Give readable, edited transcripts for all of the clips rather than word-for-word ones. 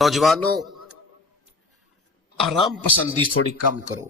نوجوانوں، آرام پسندی تھوڑی کم کرو.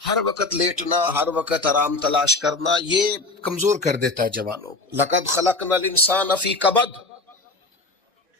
ہر وقت لیٹنا، ہر وقت آرام تلاش کرنا، یہ کمزور کر دیتا ہے جوانوں. لقد خلقنا الانسان فی کبد،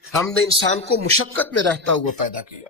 ہم نے انسان کو مشقت میں رہتا ہوا پیدا کیا.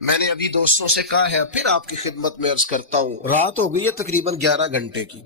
میں نے ابھی دوستوں سے کہا ہے، پھر آپ کی خدمت میں عرض کرتا ہوں، رات ہو گئی ہے تقریباً 11 گھنٹے کی.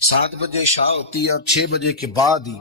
7 بجے عشاء ہوتی ہے اور 6 بجے کے بعد ہی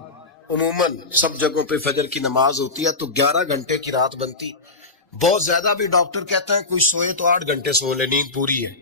عموماً سب جگہوں پہ فجر کی نماز ہوتی ہے، تو 11 گھنٹے کی رات بنتی. بہت زیادہ بھی ڈاکٹر کہتا ہے کوئی سوئے تو 8 گھنٹے سو لے، نیند پوری ہے.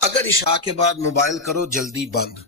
اگر عشاء کے بعد موبائل کرو جلدی بند،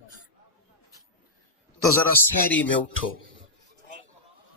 تو ذرا سحری میں اٹھو.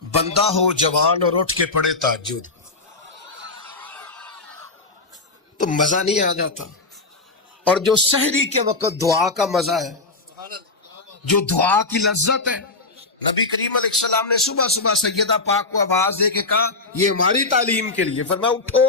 بندہ ہو جوان اور اٹھ کے پڑھے تہجد تو مزہ نہیں آ جاتا. اور جو سحری کے وقت دعا کا مزہ ہے، جو دعا کی لذت ہے، نبی کریم علیہ السلام نے صبح صبح سیدہ پاک کو آواز دے کے کہا، یہ ہماری تعلیم کے لیے، فرمایا اٹھو،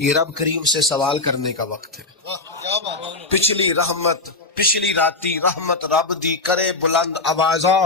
یہ رب کریم سے سوال کرنے کا وقت ہے. پچھلی رحمت، پچھلی راتی رحمت رب دی کرے بلند آوازہ،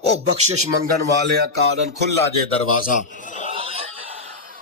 او بخشش منگن والے کارن کھلا جے دروازہ.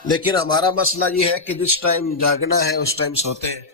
لیکن ہمارا مسئلہ یہ ہے کہ جس ٹائم جاگنا ہے اس ٹائم سوتے ہیں،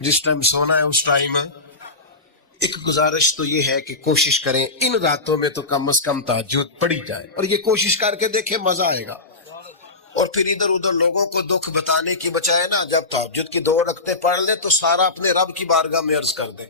جس ٹائم سونا ہے اس ٹائم. ایک گزارش تو یہ ہے کہ کوشش کریں ان راتوں میں تو کم از کم تہجد پڑھی جائے، اور یہ کوشش کر کے دیکھیں مزہ آئے گا. اور پھر ادھر ادھر لوگوں کو دکھ بتانے کی بجائے نا، جب تہجد کی 2 رکعتیں پڑھ لیں تو سارا اپنے رب کی بارگاہ میں عرض کر دیں.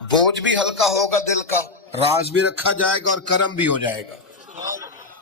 بوجھ بھی ہلکا ہوگا دل کا، راز بھی رکھا جائے گا اور کرم بھی ہو جائے گا.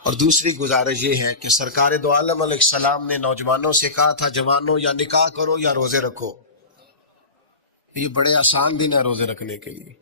اور دوسری گزارش یہ ہے کہ سرکار دو عالم علیہ السلام نے نوجوانوں سے کہا تھا، جوانوں یا نکاح کرو یا روزے رکھو. یہ بڑے آسان دن ہے روزے رکھنے کے لیے.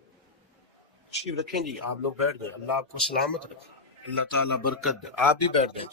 تشریف رکھیں جی، آپ لوگ بیٹھ جائیں، اللہ آپ کو سلامت رکھے، اللہ تعالیٰ برکت دے. آپ بھی بیٹھ جائیں،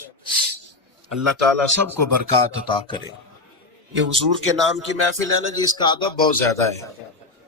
اللہ تعالیٰ سب کو برکات عطا کرے. یہ حضور کے نام کی محفل ہے نا جی، اس کا ادب بہت زیادہ ہے.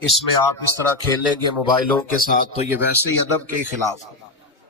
اس میں آپ اس طرح کھیلیں گے موبائلوں کے ساتھ تو یہ ویسے ہی ادب کے خلاف.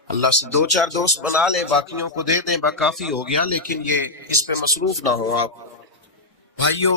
اللہ سے 2-4 دوست بنا لیں، باقیوں کو دے دیں، کافی ہو گیا. لیکن یہ اس پہ مصروف نہ ہو آپ. بھائیو،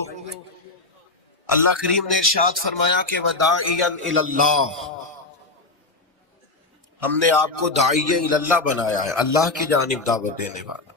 اللہ کریم نے ارشاد فرمایا کہ وَدَاعِيًا إِلَى اللَّهِ، ہم نے آپ کو داعیہ اللہ بنایا ہے، اللہ کی جانب دعوت دینے والا.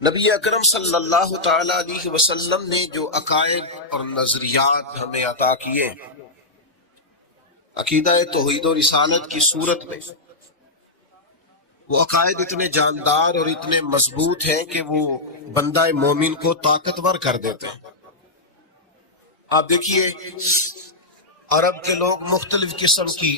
نبی اکرم صلی اللہ تعالی علیہ وسلم نے جو عقائد اور نظریات ہمیں عطا کیے، عقیدہ توحید و رسالت کی صورت میں، وہ عقائد اتنے جاندار اور اتنے مضبوط ہیں کہ وہ بندہ مومن کو طاقتور کر دیتے ہیں. آپ دیکھیے، عرب کے لوگ مختلف قسم کی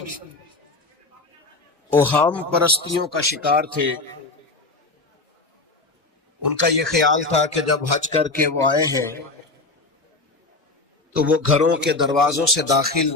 اوہام پرستیوں کا شکار تھے. ان کا یہ خیال تھا کہ جب حج کر کے وہ آئے ہیں تو وہ گھروں کے دروازوں سے داخل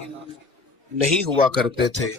نہیں ہوا کرتے تھے،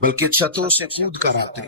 بلکہ چھتوں سے کود کر آتے.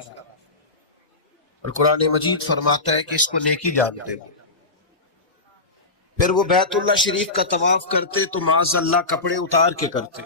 اور قرآن مجید فرماتا ہے کہ اس کو نیکی جانتے. پھر وہ بیت اللہ شریف کا طواف کرتے تو معاذ اللہ کپڑے اتار کے کرتے.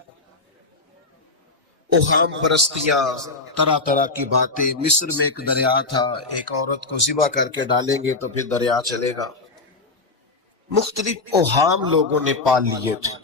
اوہام پرستیاں، طرح طرح کی باتیں. مصر میں ایک دریا تھا، ایک عورت کو ذبح کر کے ڈالیں گے تو پھر دریا چلے گا. مختلف اوہام لوگوں نے پال لیے تھے.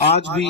آج بھی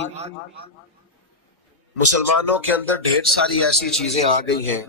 مسلمانوں کے اندر ڈھیر ساری ایسی چیزیں آ گئی ہیں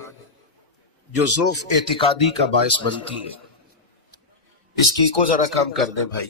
جو ضعف اعتقادی کا باعث بنتی ہیں. اس کی کو ذرا کم کر دیں بھائی.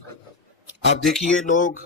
آپ دیکھیے، لوگ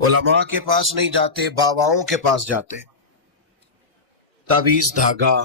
علماء کے پاس نہیں جاتے، باباؤں کے پاس جاتے. تعویذ، دھاگا،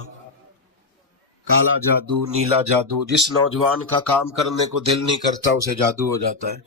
کالا جادو، نیلا جادو. جس نوجوان کا کام کرنے کو دل نہیں کرتا اسے جادو ہو جاتا ہے.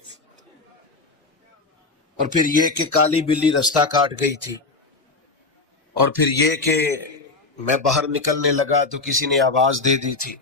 اور پھر یہ کہ کالی بلی رستہ کاٹ گئی تھی، اور پھر یہ کہ میں باہر نکلنے لگا تو کسی نے آواز دے دی تھی.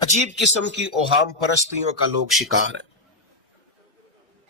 عجیب قسم کی اوہام پرستیوں کا لوگ شکار ہیں.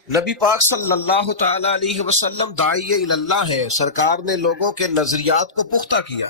نبی پاک صلی اللہ تعالی علیہ وسلم داعیہ اللہ ہے. سرکار نے لوگوں کے نظریات کو پختہ کیا.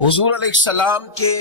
حضور علیہ السلام کے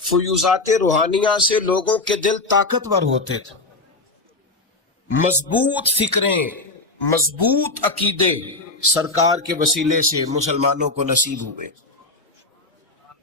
فیوزات روحانیہ سے لوگوں کے دل طاقتور ہوتے تھے. مضبوط فکریں، مضبوط عقیدے سرکار کے وسیلے سے مسلمانوں کو نصیب ہوئے.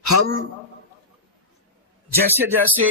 ہم جیسے جیسے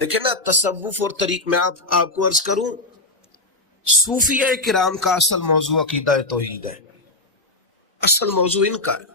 دیکھیں نا، تصوف اور طریق میں آپ کو عرض کروں، صوفیہ کرام کا اصل موضوع عقیدہ توحید ہے. اصل موضوع ان کا ہے.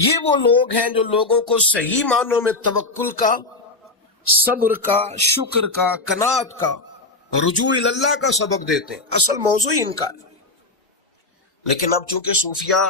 یہ وہ لوگ ہیں جو لوگوں کو صحیح معنوں میں توکل کا، صبر کا، شکر کا، قناعت کا، رجوع اللہ کا سبق دیتے ہیں. اصل موضوع ہی ان کا ہے. لیکن اب چونکہ صوفیہ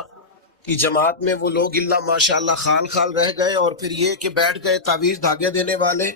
کی جماعت میں وہ لوگ اللہ ماشاءاللہ خال خال رہ گئے، اور پھر یہ کہ بیٹھ گئے تعویذ دھاگے دینے والے،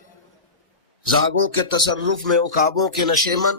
زاغوں کے تصرف میں، عقابوں کے نشیمن.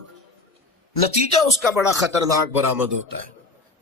نتیجہ اس کا بڑا خطرناک برآمد ہوتا ہے.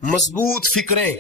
مضبوط فکریں.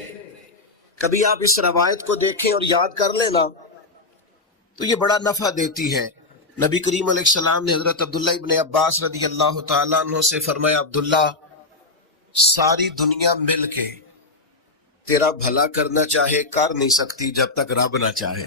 کبھی آپ اس روایت کو دیکھیں اور یاد کر لیں نا تو یہ بڑا نفع دیتی ہے. نبی کریم علیہ السلام نے حضرت عبداللہ ابن عباس رضی اللہ تعالیٰ عنہ سے فرمایا، عبداللہ، ساری دنیا مل کے تیرا بھلا کرنا چاہے کر نہیں سکتی جب تک رب نہ چاہے.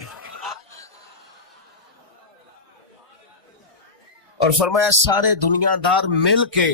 اور فرمایا سارے دنیا دار مل کے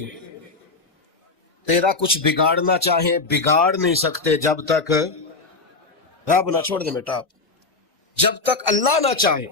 تیرا کچھ بگاڑنا چاہے بگاڑ نہیں سکتے جب تک رب نہ، چھوڑ دے بیٹا، جب تک اللہ نہ چاہے.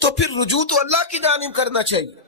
تو پھر رجوع تو اللہ کی جانب کرنا چاہیے.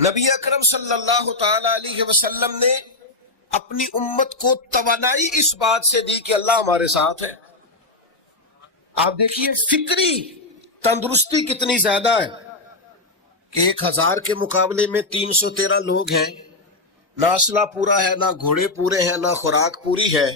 نبی اکرم صلی اللہ تعالی علیہ وسلم نے اپنی امت کو توانائی اس بات سے دی کہ اللہ ہمارے ساتھ ہے. آپ دیکھیے فکری تندرستی کتنی زیادہ ہے کہ 1000 کے مقابلے میں 313 لوگ ہیں. نہ اسلحہ پورا ہے، نہ گھوڑے پورے ہیں، نہ خوراک پوری ہے،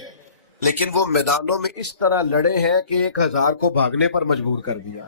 لیکن وہ میدانوں میں اس طرح لڑے ہیں کہ 1000 کو بھاگنے پر مجبور کر دیا.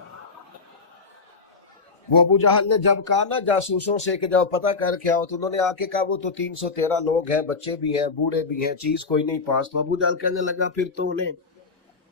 وہ ابو جہل نے جب کہا نا جاسوسوں سے کہ جب پتہ کر کے آؤ، تو انہوں نے آ کے کہا وہ تو 313 لوگ ہیں، بچے بھی ہیں، بوڑھے بھی ہیں، چیز کوئی نہیں پاس. تو ابو جہل کہنے لگا پھر تو انہیں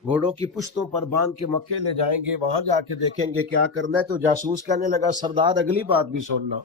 گھوڑوں کی پشتوں پر باندھ کے مکے لے جائیں گے، وہاں جا کے دیکھیں گے کیا کرنا ہے. تو جاسوس کہنے لگا سردار اگلی بات بھی سننا،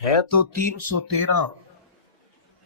ہے تو 313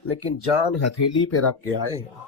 لیکن جان ہتھیلی پہ رکھ کے آئے ہیں.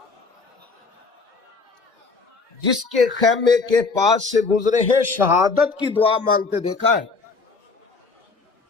جس کے خیمے کے پاس سے گزرے ہیں شہادت کی دعا مانگتے دیکھا ہے.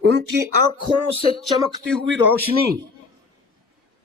ان کی آنکھوں سے چمکتی ہوئی روشنی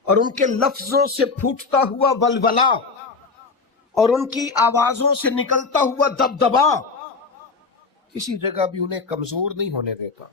اور ان کے لفظوں سے پھوٹتا ہوا ولولہ اور ان کی آوازوں سے نکلتا ہوا دبدبا کسی جگہ بھی انہیں کمزور نہیں ہونے دیتا.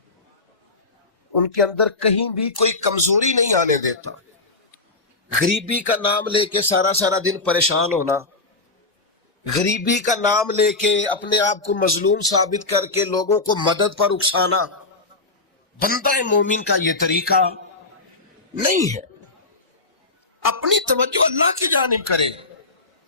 ان کے اندر کہیں بھی کوئی کمزوری نہیں آنے دیتا. غریبی کا نام لے کے سارا سارا دن پریشان ہونا، غریبی کا نام لے کے اپنے آپ کو مظلوم ثابت کر کے لوگوں کو مدد پر اکسانا بندہ مومن کا یہ طریقہ نہیں ہے. اپنی توجہ اللہ کی جانب کرے،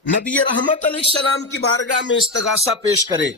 نبی رحمت علیہ السلام کی بارگاہ میں استغاثہ پیش کرے.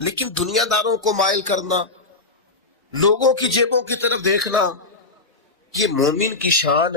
لیکن دنیا داروں کو مائل کرنا، لوگوں کی جیبوں کی طرف دیکھنا، یہ مومن کی شان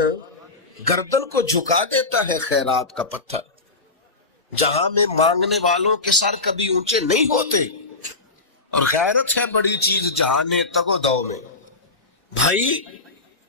گردن کو جھکا دیتا ہے. خیرات کا پتھر جہاں میں مانگنے والوں کے سر کبھی اونچے نہیں ہوتے. اور غیرت ہے بڑی چیز جہان تگو دو میں. بھائی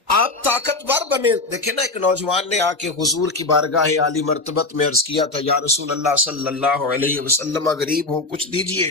آپ طاقتور بنے. دیکھیں نا ایک نوجوان نے آ کے حضور کی بارگاہ عالی مرتبت میں عرض کیا تھا، یا رسول اللہ صلی اللہ علیہ وسلم غریب ہوں کچھ دیجئے.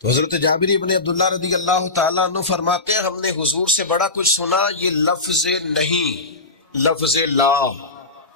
تو حضرت جابر ابن عبداللہ رضی اللہ تعالیٰ عنہ فرماتے ہیں ہم نے حضور سے بڑا کچھ سنا، یہ لفظ نہیں، لفظ لا،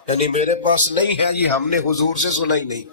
یعنی میرے پاس نہیں ہے، یہ ہم نے حضور سے سنا ہی نہیں.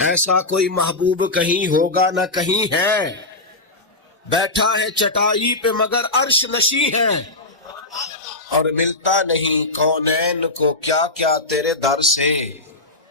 ایسا کوئی محبوب کہیں ہوگا نہ کہیں ہے، بیٹھا ہے چٹائی پہ مگر عرش نشیں ہے، اور ملتا نہیں کونین کو کیا کیا تیرے در سے،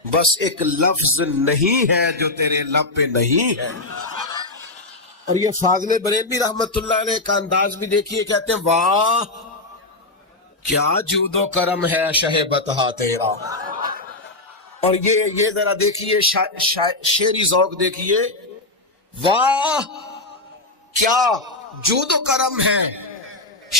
بس ایک لفظ نہیں ہے جو تیرے لب پہ نہیں ہے. اور یہ فاضل بریلوی رحمت اللہ علیہ کا انداز بھی دیکھیے، کہتے ہیں واہ کیا جود و کرم ہے شہ بتہا تیرا. اور یہ ذرا دیکھیے شعری ذوق دیکھیے، واہ کیا جود و کرم ہے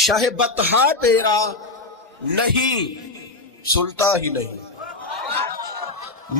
شہ بتہا تیرا، نہیں سنتا ہی نہیں.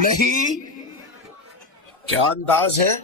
نہیں کیا انداز ہے.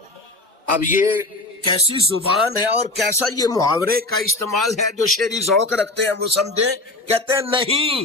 اب یہ کیسی زبان ہے اور کیسا یہ محاورے کا استعمال ہے. جو شعری ذوق رکھتے ہیں وہ سمجھے، کہتے ہیں نہیں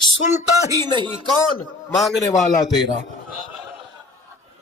سنتا ہی نہیں. کون؟ مانگنے والا تیرا.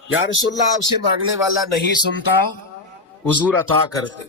یا رسول اللہ آپ سے مانگنے والا نہیں سنتا، حضور عطا کرتے.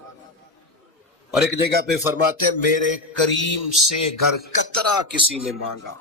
اور ایک جگہ پہ فرماتے ہیں میرے کریم سے گر قطرہ کسی نے مانگا،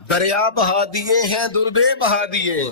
دریا بہا دیے ہیں دربے بہا دیے.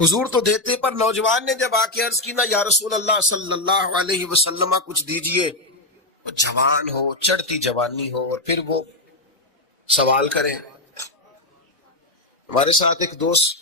حضور تو دیتے، پر نوجوان نے جب آ کے عرض کی نا یا رسول اللہ صلی اللہ علیہ وسلم کچھ دیجئے، وہ جوان ہو، چڑھتی جوانی ہو، اور پھر وہ سوال کریں ہمارے ساتھ ایک دوست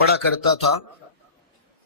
پڑھا کرتا تھا،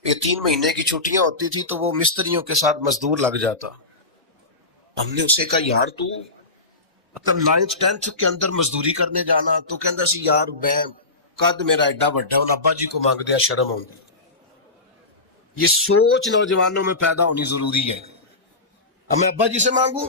یہ 3 مہینے کی چھٹیاں ہوتی تھی تو وہ مستریوں کے ساتھ مزدور لگ جاتا. ہم نے اسے کہا یار تو مطلب 9th 10th کے اندر مزدوری کرنے جانا، تو کہندا سی یار میں قد میرا ایڈا بڑا ہوں، ابا جی کو مانگ دیا شرم ہوگی. یہ سوچ نوجوانوں میں پیدا ہونی ضروری ہے. اب میں ابا جی سے مانگوں؟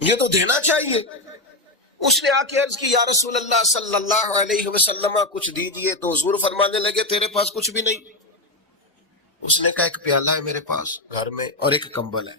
یہ تو دینا چاہیے. اس نے آ کے عرض کی یا رسول اللہ صلی اللہ علیہ وسلم کچھ دیجئے، تو حضور فرمانے لگے تیرے پاس کچھ بھی نہیں. اس نے کہا ایک پیالہ ہے میرے پاس گھر میں اور ایک کمبل ہے.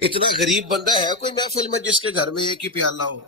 اتنا غریب بندہ ہے کوئی محفل میں جس کے گھر میں ایک ہی پیالہ ہو،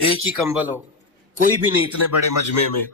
ایک ہی کمبل ہو؟ کوئی بھی نہیں اتنے بڑے مجمع میں.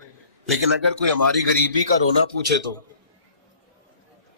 لیکن اگر کوئی ہماری غریبی کا رونا پوچھے تو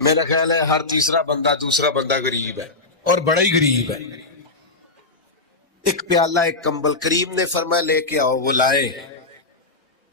میرا خیال ہے ہر تیسرا بندہ دوسرا بندہ غریب ہے، اور بڑا ہی غریب ہے. ایک پیالہ ایک کمبل. کریم نے فرمایا لے کے آؤ. وہ لائے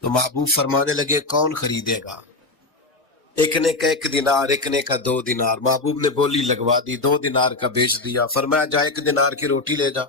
تو محبوب فرمانے لگے کون خریدے گا؟ ایک نے کہا 1 دینار، ایک نے کہا 2 دینار. محبوب نے بولی لگوا دی، 2 دینار کا بیچ دیا. فرمایا جا 1 دینار کی روٹی لے جا.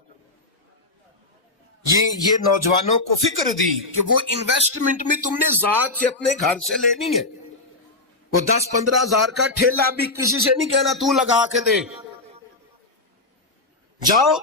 یہ نوجوانوں کو فکر دی کہ وہ انویسٹمنٹ بھی تم نے ذات سے اپنے گھر سے لینی ہے. وہ 10-15 ہزار کا ٹھیلا بھی کسی سے نہیں کہنا تو لگا کے دے. جاؤ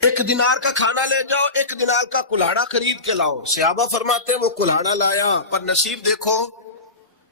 1 دینار کا کھانا لے جاؤ، 1 دینار کا کلاڑا خرید کے لاؤ. صحابہ فرماتے ہیں وہ کلاڑا لایا، پر نصیب دیکھو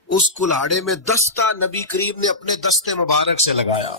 اس کلاڑے میں دستہ نبی کریم نے اپنے دستے مبارک سے لگایا.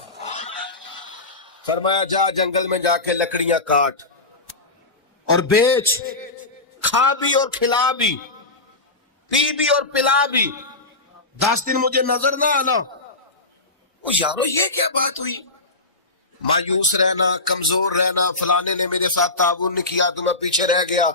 فرمایا جا جنگل میں جا کے لکڑیاں کاٹ اور بیچ، کھا بھی اور کھلا بھی، پی بھی اور پلا بھی. 10 دن مجھے نظر نہ آنا. وہ یارو یہ کیا بات ہوئی؟ مایوس رہنا، کمزور رہنا، فلانے نے میرے ساتھ تعاون نہیں کیا تو میں پیچھے رہ گیا،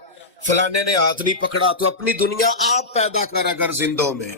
فلانے نے ہاتھ نہیں پکڑا. تو اپنی دنیا آپ پیدا کر. اگر زندوں میں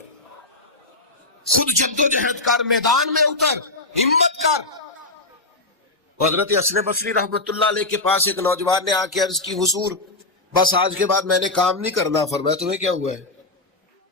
خود جد و جہد کر، میدان میں اتر، ہمت کر. حضرت حسن بصری رحمت اللہ علیہ کے پاس ایک نوجوان نے آ کے عرض کی حضور بس آج کے بعد میں نے کام نہیں کرنا. فرمایا تمہیں کیا ہوا ہے؟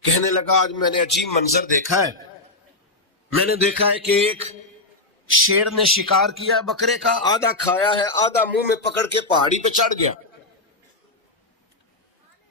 کہنے لگا آج میں نے عجیب منظر دیکھا ہے. میں نے دیکھا ہے کہ ایک شیر نے شکار کیا ہے بکرے کا، آدھا کھایا ہے، آدھا منہ میں پکڑ کے پہاڑی پہ چڑھ گیا.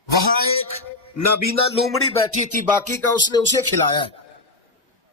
وہاں ایک نابینا لومڑی بیٹھی تھی، باقی کا اس نے اسے کھلایا ہے.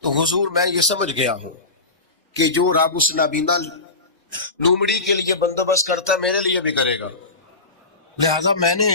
تو حضور میں یہ سمجھ گیا ہوں کہ جو رب اس نابینا لومڑی کے لیے بندوبست کرتا ہے میرے لیے بھی کرے گا، لہذا میں نے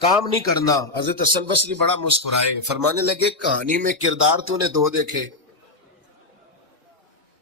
کام نہیں کرنا. حضرت حسن بصری بڑا مسکرائے، فرمانے لگے کہانی میں کردار تو نے 2 دیکھے،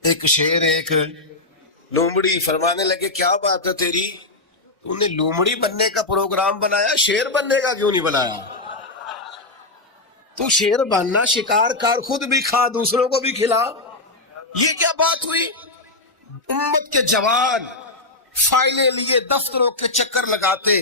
ایک شیر ایک لومڑی. فرمانے لگے کیا بات ہے تیری، تو نے لومڑی بننے کا پروگرام بنایا، شیر بننے کا کیوں نہیں بنایا؟ تو شیر بننا، شکار کر، خود بھی کھا دوسروں کو بھی کھلا. یہ کیا بات ہوئی؟ امت کے جوان فائلیں لیے دفتروں کے چکر لگاتے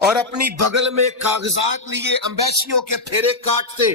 اور اپنی بغل میں کاغذات لیے امبیسیوں کے پھیرے کاٹتے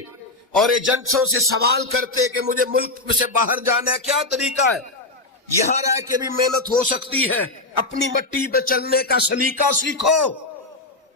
اور ایجنٹوں سے سوال کرتے کہ مجھے ملک سے باہر جانا ہے، کیا طریقہ ہے؟ یہاں رہ کے بھی محنت ہو سکتی ہے. اپنی مٹی پہ چلنے کا سلیقہ سیکھو.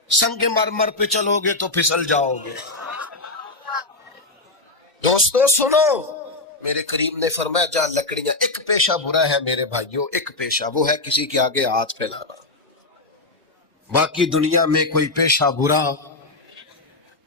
سنگ مرمر پہ چلو گے تو پھسل جاؤ گے. دوستو سنو، میرے کریم نے فرمایا جا لکڑیاں. ایک پیشہ برا ہے میرے بھائیوں، ایک پیشہ، وہ ہے کسی کے آگے ہاتھ پھیلانا. باقی دنیا میں کوئی پیشہ برا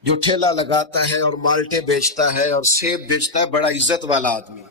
جو ٹھیلا لگاتا ہے اور مالٹے بیچتا ہے اور سیب بیچتا ہے، بڑا عزت والا آدمی.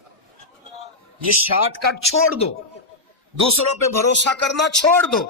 یہ شارٹ کٹ چھوڑ دو، دوسروں پہ بھروسہ کرنا چھوڑ دو.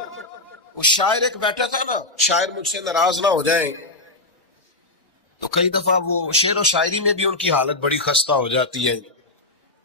وہ شاعر ایک بیٹھا تھا نا، شاعر مجھ سے ناراض نہ ہو جائیں تو کئی دفعہ وہ شعر و شاعری میں بھی ان کی حالت بڑی خستہ ہو جاتی ہے.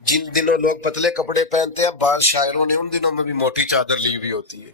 جن دنوں لوگ پتلے کپڑے پہنتے ہیں، بعض شاعروں نے ان دنوں میں بھی موٹی چادر لی ہوئی ہوتی ہے.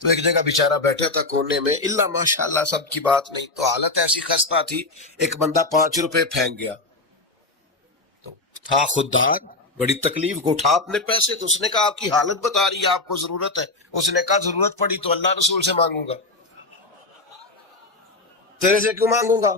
تو ایک جگہ بیچارہ بیٹھا تھا کونے میں، اللہ ماشاءاللہ سب کی بات نہیں، تو حالت ایسی خستہ تھی. ایک بندہ 5 روپے پھینک گیا، تو تھا خوددار، بڑی تکلیف کو اٹھا اپنے پیسے. تو اس نے کہا آپ کی حالت بتا رہی ہے، آپ کو ضرورت ہے. اس نے کہا ضرورت پڑی تو اللہ رسول سے مانگوں گا، تیرے سے کیوں مانگوں گا؟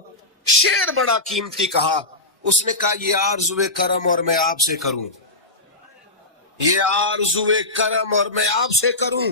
شعر بڑا قیمتی کہا. اس نے کہا یہ آرزوئے کرم اور میں آپ سے کروں، یہ آرزوئے کرم اور میں آپ سے کروں.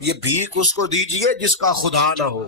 یہ بھیک اس کو دیجئے جس کا خدا نہ ہو.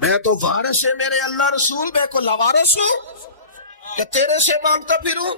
میں تو وارث ہے میرے اللہ رسول، میں کو لوارث ہوں کہ تیرے سے مانگتا پھروں.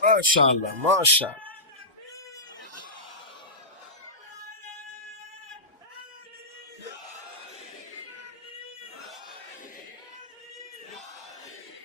ماشاء اللہ ماشاء اللہ.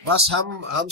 بس ہم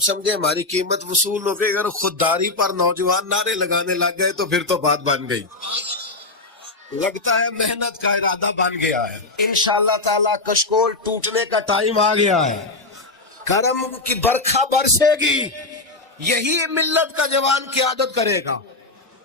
سمجھے ہماری قیمت وصول ہو گئی. اگر خودداری پر نوجوان نعرے لگانے لگ گئے تو پھر تو بات بن گئی. لگتا ہے محنت کا ارادہ بن گیا ہے. انشاءاللہ تعالی کشکول ٹوٹنے کا ٹائم آ گیا ہے. کرم کی برکھا برسے گی. یہی ملت کا جوان قیادت کرے گا.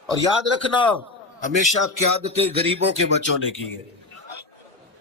اور یاد رکھنا ہمیشہ قیادتیں غریبوں کے بچوں نے کی ہے،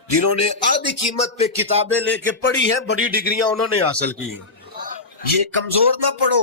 جنہوں نے آدھی قیمت پہ کتابیں لے کے پڑھی ہیں، بڑی ڈگریاں انہوں نے حاصل کی ہیں. یہ کمزور نہ پڑھو.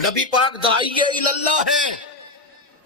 نبی پاک داعیہ اللہ ہے،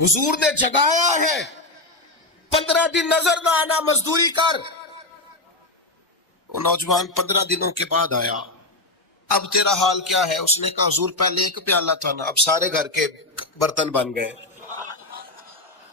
حضور نے جگایا ہے. 15 دن نظر نہ آنا، مزدوری کر. وہ نوجوان 15 دنوں کے بعد آیا. اب تیرا حال کیا ہے؟ اس نے کہا حضور پہلے ایک پیالہ تھا نا، اب سارے گھر کے برتن بن گئے.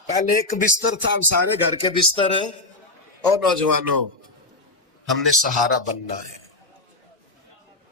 پہلے ایک بستر تھا، اب سارے گھر کے بستر ہیں. اور نوجوانوں، ہم نے سہارا بننا ہے.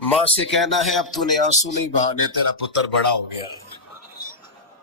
ماں سے کہنا ہے اب تو نے آنسو نہیں بہانے، تیرا پتر بڑا ہو گیا.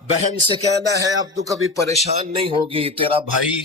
بہن سے کہنا ہے اب تو کبھی پریشان نہیں ہوگی، تیرا بھائی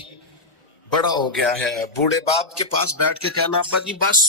بڑا ہو گیا ہے. بوڑھے باپ کے پاس بیٹھ کے کہنا ابا جی بس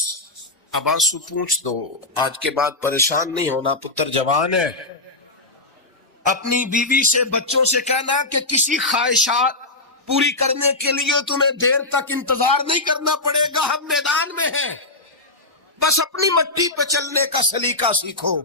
اب آنسو پوچھ دو، آج کے بعد پریشان نہیں ہونا، پتر جوان ہے. اپنی بیوی سے بچوں سے کہنا کہ کسی خواہشات پوری کرنے کے لیے تمہیں دیر تک انتظار نہیں کرنا پڑے گا، ہم میدان میں ہیں. بس اپنی مٹی پہ چلنے کا سلیقہ سیکھو.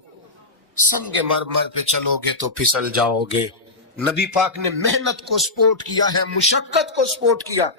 سنگ مرمر پہ چلو گے تو پھسل جاؤ گے. نبی پاک نے محنت کو سپورٹ کیا ہے، مشقت کو سپورٹ کیا.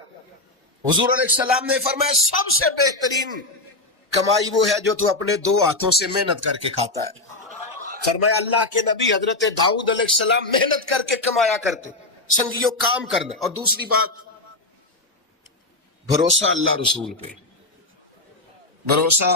حضور علیہ السلام نے فرمایا سب سے بہترین کمائی وہ ہے جو تو اپنے 2 ہاتھوں سے محنت کر کے کھاتا ہے. فرمایا اللہ کے نبی حضرت داؤد علیہ السلام محنت کر کے کمایا کرتے. سنگیوں کام کرنا. اور دوسری بات، بھروسہ اللہ رسول پہ. بھروسہ،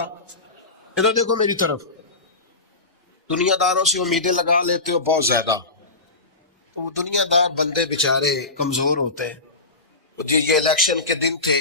ادھر دیکھو میری طرف. دنیا داروں سے امیدیں لگا لیتے ہو بہت زیادہ، تو وہ دنیا دار بندے بیچارے کمزور ہوتے ہیں. جی یہ الیکشن کے دن تھے،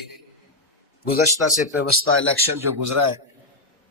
گزشتہ سے پیوستہ الیکشن جو گزرا ہے،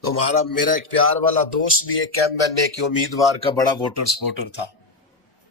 تو میرا ایک پیار والا دوست بھی ایک کیمپ بننے کے امیدوار کا بڑا ووٹر سپورٹر تھا.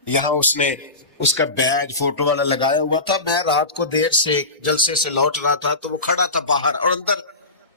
یہاں اس نے اس کا بیج فوٹو والا لگایا ہوا تھا. میں رات کو دیر سے جلسے سے لوٹ رہا تھا تو وہ کھڑا تھا باہر، اور اندر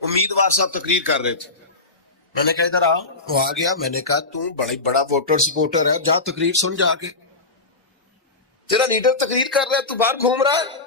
امیدوار صاحب تقریر کر رہے تھے. میں نے کہا ادھر آ. وہ آ گیا. میں نے کہا تو بڑا ووٹر سپورٹر ہے، جا تقریر سن جا کے. تیرا لیڈر تقریر کر رہا ہے، تو باہر گھوم رہا ہے.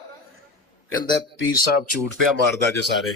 کہندا ہے پیر صاحب جھوٹ پہ ماردا جو سارے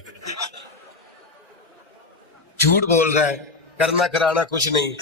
جھوٹ بول رہا ہے، کرنا کرانا کچھ نہیں.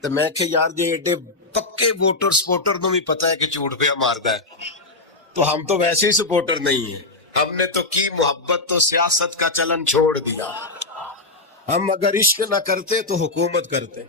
تو میں کہ یار جی ایڈے پکے ووٹر سپورٹر نو بھی پتا ہے کہ جھوٹ پہ ماردا ہے، تو ہم تو ویسے ہی سپورٹر نہیں ہیں. ہم نے تو کی محبت تو سیاست کا چلن چھوڑ دیا. ہم اگر عشق نہ کرتے تو حکومت کرتے.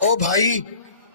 او بھائی،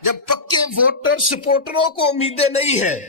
جب پکے ووٹر سپورٹروں کو امیدیں نہیں ہیں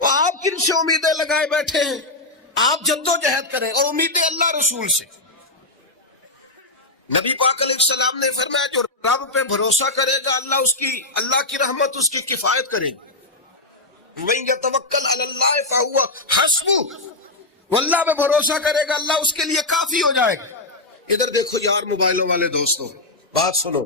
تو آپ کن سے امیدیں لگائے بیٹھے ہیں؟ آپ جدوجہد کریں اور امیدیں اللہ رسول سے. نبی پاک علیہ السلام نے فرمایا جو رب پہ بھروسہ کرے گا اللہ کی رحمت اس کی کفایت کرے گی. وَإِن يَتَوَكَّلْ عَلَى اللَّهِ فَهُوَ حَسْبُهُ، وہ اللہ پہ بھروسہ کرے گا اللہ اس کے لیے کافی ہو جائے گا. ادھر دیکھو یار موبائلوں والے دوستوں، بات سنو.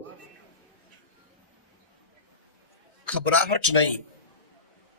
گھبراہٹ نہیں،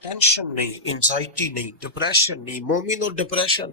ٹینشن نہیں، انزائٹی نہیں، ڈپریشن نہیں. مومن اور ڈپریشن،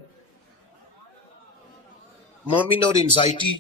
مومن اور انزائٹی،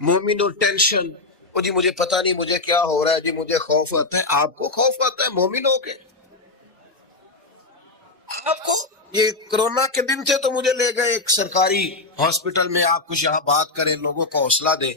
مومن اور ٹینشن. او جی مجھے پتا نہیں مجھے کیا ہو رہا ہے، جی مجھے خوف آتا ہے. آپ کو خوف آتا ہے مومن ہو کے؟ آپ کو یہ کرونا کے دن تھے تو مجھے لے گئے ایک سرکاری ہاسپٹل میں. آپ کچھ یہاں بات کریں، لوگوں کو حوصلہ دیں.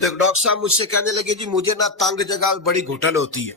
تو ایک ڈاکٹر صاحب مجھ سے کہنے لگے جی مجھے نہ تنگ جگہ بڑی گھٹن ہوتی ہے،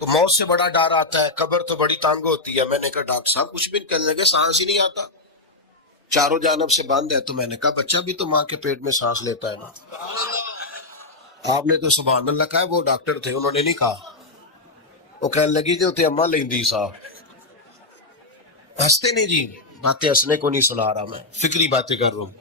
تو موت سے بڑا ڈر آتا ہے، قبر تو بڑی تنگ ہوتی ہے. میں نے کہا ڈاکٹر صاحب کچھ بھی نہیں. کہنے لگے سانس ہی نہیں آتا، چاروں جانب سے بند ہے. تو میں نے کہا بچہ بھی تو ماں کے پیٹ میں سانس لیتا ہے نا. آپ نے تو سبحان اللہ کہا. وہ ڈاکٹر تھے، انہوں نے نہیں کہا. وہ کہنے لگی جو تے اماں لیندی صاحب. ہنستے نہیں جی، باتیں ہنسنے کو نہیں سنا رہا، میں فکری باتیں کر رہا ہوں.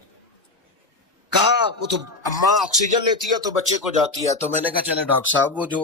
کہا وہ تو اماں آکسیجن لیتی ہے تو بچے کو جاتی ہے. تو میں نے کہا چلے ڈاکٹر صاحب وہ جو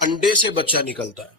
انڈے سے بچہ نکلتا ہے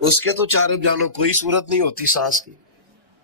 اس کے تو چاروں جانوں کوئی صورت نہیں ہوتی سانس کی.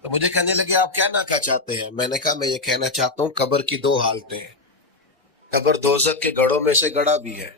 تو مجھے کہنے لگے آپ کہنا کیا چاہتے ہیں؟ میں نے کہا میں یہ کہنا چاہتا ہوں قبر کی 2 حالتیں ہیں. قبر دوزخ کے گڑھوں میں سے گڑھا بھی ہے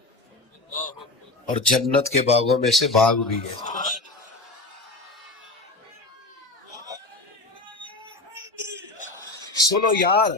اور جنت کے باغوں میں سے باغ بھی ہے. سنو یار،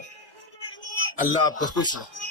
اللہ آپ کو خوش رکھے.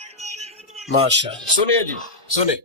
ماشاء اللہ. سنیں جی، سنیں.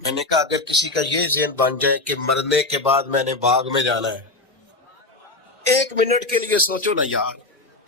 میں نے کہا اگر کسی کا یہ ذہن بن جائے کہ مرنے کے بعد میں نے باغ میں جانا ہے، ایک منٹ کے لیے سوچو نا یار.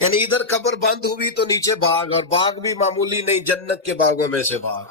یعنی ادھر قبر بند ہوئی تو نیچے باغ، اور باغ بھی معمولی نہیں، جنت کے باغوں میں سے باغ.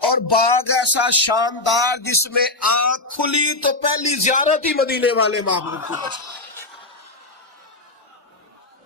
اور باغ ایسا شاندار جس میں آنکھ کھلی تو پہلی زیارت ہی مدینے والے محبوب کی.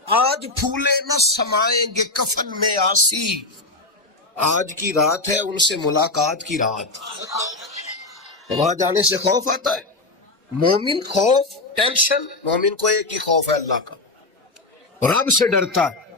آج پھولے نہ سمائیں گے کفن میں آسی، آج کی رات ہے ان سے ملاقات کی رات. وہاں جانے سے خوف آتا ہے. مومن خوف، ٹینشن، مومن کو ایک ہی خوف ہے، اللہ کا. رب سے ڈرتا ہے،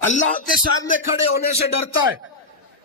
اللہ کے سامنے کھڑے ہونے سے ڈرتا ہے.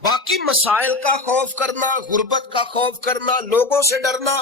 باقی مسائل کا خوف کرنا، غربت کا خوف کرنا، لوگوں سے ڈرنا،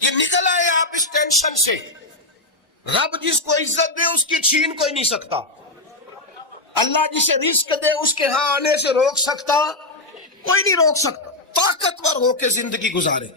یہ نکل آئے آپ اس ٹینشن سے. رب جس کو عزت دے اس کی چھین کوئی نہیں سکتا. اللہ جسے رزق دے اس کے ہاں آنے سے روک سکتا کوئی نہیں روک سکتا. طاقتور ہو کے زندگی گزارے.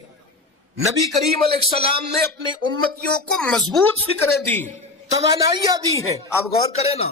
نبی کریم علیہ السلام نے اپنی امتیوں کو مضبوط فکریں دی، توانائیاں دی ہیں. آپ غور کریں نا،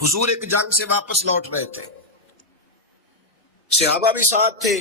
حضور ایک جنگ سے واپس لوٹ رہے تھے، صحابہ بھی ساتھ تھے.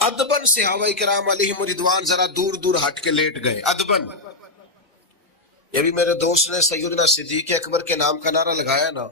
ادبن صحابہ کرام علیہم رضوان ذرا دور دور ہٹ کے لیٹ گئے. ادبن. یہ بھی میرے دوست نے سیدنا صدیق اکبر کے نام کا نعرہ لگایا نا،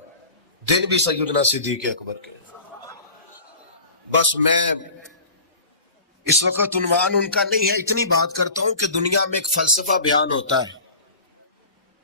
دن بھی سیدنا صدیق اکبر کے. بس میں اس وقت عنوان ان کا نہیں ہے، اتنی بات کرتا ہوں کہ دنیا میں ایک فلسفہ بیان ہوتا ہے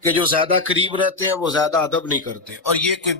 کہ جو زیادہ قریب رہتے ہیں وہ زیادہ ادب نہیں کرتے. اور یہ کوئی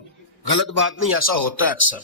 غلط بات نہیں، ایسا ہوتا ہے اکثر.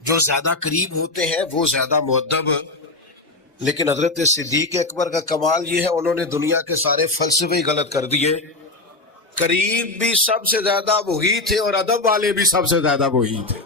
جو زیادہ قریب ہوتے ہیں وہ زیادہ مؤدب. لیکن حضرت صدیق اکبر کا کمال یہ ہے، انہوں نے دنیا کے سارے فلسفے ہی غلط کر دیے. قریب بھی سب سے زیادہ وہی تھے اور ادب والے بھی سب سے زیادہ وہی تھے.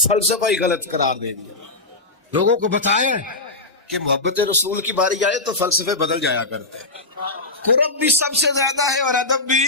فلسفہ ہی غلط قرار دے دیا. لوگوں کو بتایا کہ محبت رسول کی باری آئے تو فلسفے بدل جایا کرتے ہیں. قرب بھی سب سے زیادہ ہے اور ادب بھی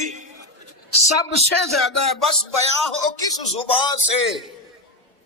سب سے زیادہ ہے. بس بیان ہو کس زبان سے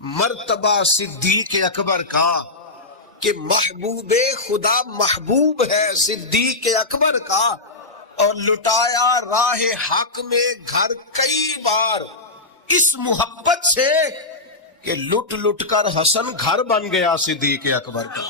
مرتبہ صدیق اکبر کا کہ محبوب خدا محبوب ہے صدیق اکبر کا. اور لٹایا راہ حق میں گھر کئی بار اس محبت سے کہ لٹ لٹ کر حسن گھر بن گیا صدیق اکبر کا.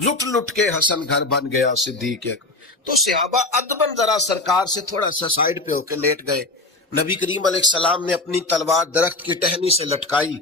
لٹ لٹ کے حسن گھر بن گیا صدیق اکبر. تو صحابہ ادبن ذرا سرکار سے تھوڑا سا سائڈ پہ ہو کے لیٹ گئے. نبی کریم علیہ السلام نے اپنی تلوار درخت کی ٹہنی سے لٹکائی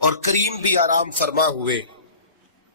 اور کریم بھی آرام فرما ہوئے.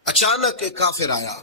اچانک ایک کافر آیا،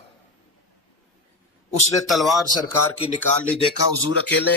اس نے تلوار سرکار کی نکال لی. دیکھا حضور اکیلے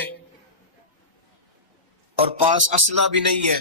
اور پاس اسلحہ بھی نہیں ہے،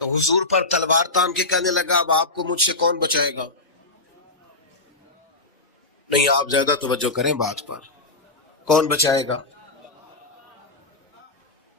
تو حضور پر تلوار تان کے کہنے لگا اب آپ کو مجھ سے کون بچائے گا. نہیں، آپ زیادہ توجہ کریں بات پر. کون بچائے گا؟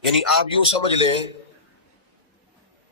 یعنی آپ یوں سمجھ لیں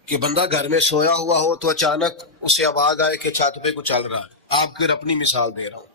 کہ بندہ گھر میں سویا ہوا ہو تو اچانک اسے آواز آئے کہ چھت پہ کچھ چل رہا ہے. آپ کو اپنی مثال دے رہا ہوں،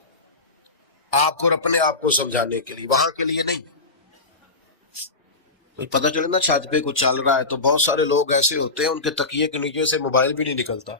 آپ کو اپنے آپ کو سمجھانے کے لیے، وہاں کے لیے نہیں. پتہ چلے نا چھت پہ کچھ چل رہا ہے تو بہت سارے لوگ ایسے ہوتے ہیں ان کے تکیے کے نیچے سے موبائل بھی نہیں نکلتا،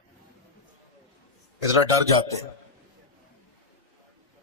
اتنا ڈر جاتے ہیں،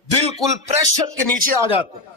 بالکل پریشر کے نیچے آ جاتے ہیں.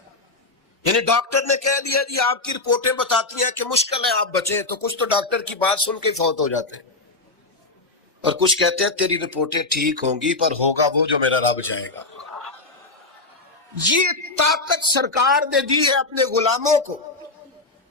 یعنی ڈاکٹر نے کہہ دیا جی آپ کی رپورٹیں بتاتی ہیں کہ مشکل ہے آپ بچیں، تو کچھ تو ڈاکٹر کی بات سن کے فوت ہو جاتے ہیں، اور کچھ کہتے ہیں تیری رپورٹیں ٹھیک ہوں گی پر ہوگا وہ جو میرا رب چاہے گا. یہ طاقت سرکار نے دی ہے اپنے غلاموں کو.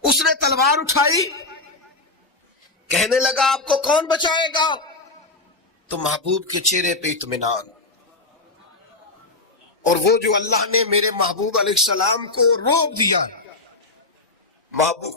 اس نے تلوار اٹھائی، کہنے لگا آپ کو کون بچائے گا؟ تو محبوب کے چہرے پہ اطمینان. اور وہ جو اللہ نے میرے محبوب علیہ السلام کو روک دیا، محبوب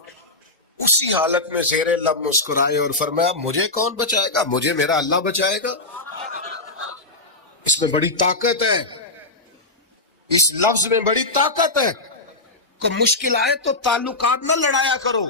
اسی حالت میں زیر لب مسکرائے اور فرمایا مجھے کون بچائے گا؟ مجھے میرا اللہ بچائے گا. اس میں بڑی طاقت ہے، اس لفظ میں بڑی طاقت ہے. کوئی مشکل آئے تو تعلقات نہ لڑایا کرو،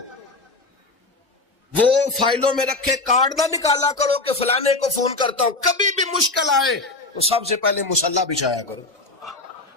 وہ فائلوں میں رکھے کارڈ نہ نکالا کرو کہ فلانے کو فون کرتا ہوں. کبھی بھی مشکل آئے تو سب سے پہلے مصلی بچھایا کرو،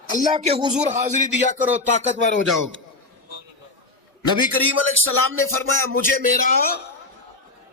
اللہ کے حضور حاضری دیا کرو، طاقتور ہو جاؤ. نبی کریم علیہ السلام نے فرمایا مجھے میرا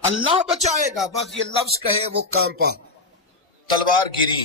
اللہ بچائے گا، بس یہ لفظ کہے وہ کانپا، تلوار گری،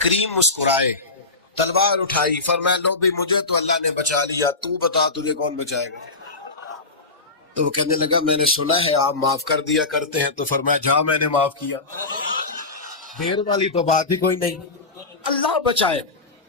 کریم مسکرائے، تلوار اٹھائی، فرمایا لو بھی مجھے تو اللہ نے بچا لیا، تو بتا تجھے کون بچائے گا؟ تو وہ کہنے لگا میں نے سنا ہے آپ معاف کر دیا کرتے ہیں، تو فرمایا جہاں میں نے معاف کیا، دیر والی تو بات ہی کوئی نہیں۔ اللہ بچائے،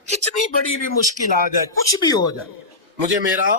کتنی بڑی بھی مشکل آ جائے، کچھ بھی ہو جائے، مجھے میرا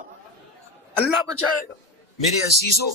اللہ بچائے گا۔ میرے عزیزوں،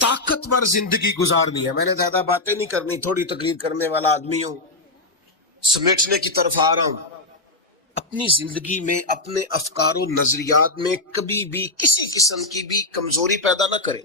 طاقتور زندگی گزارنی ہے۔ میں نے زیادہ باتیں نہیں کرنی، تھوڑی تقریر کرنے والا آدمی ہوں، سمیٹنے کی طرف آ رہا ہوں۔ اپنی زندگی میں اپنے افکار و نظریات میں کبھی بھی کسی قسم کی بھی کمزوری پیدا نہ کریں۔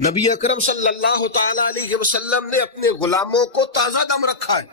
نبی اکرم صلی اللہ تعالی علیہ وسلم نے اپنے غلاموں کو تازہ دم رکھا ہے،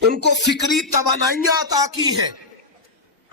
ان کو فکری توانائیاں عطا کی ہیں،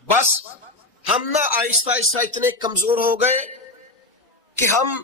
بس ہم نہ آہستہ آہستہ اتنے کمزور ہو گئے کہ ہم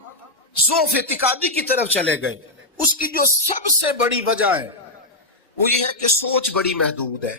ضعف اعتقادی کی طرف چلے گئے۔ اس کی جو سب سے بڑی وجہ ہے وہ یہ ہے کہ سوچ بڑی محدود ہے،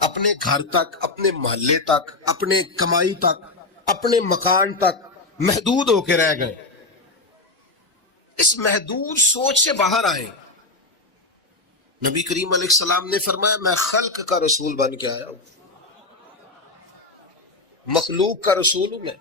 اپنے گھر تک، اپنے محلے تک، اپنے کمائی تک، اپنے مکان تک محدود ہو کے رہ گئے۔ اس محدود سوچ سے باہر آئے۔ نبی کریم علیہ السلام نے فرمایا میں خلق کا رسول بن کے آیا ہوں، مخلوق کا رسول ہوں میں۔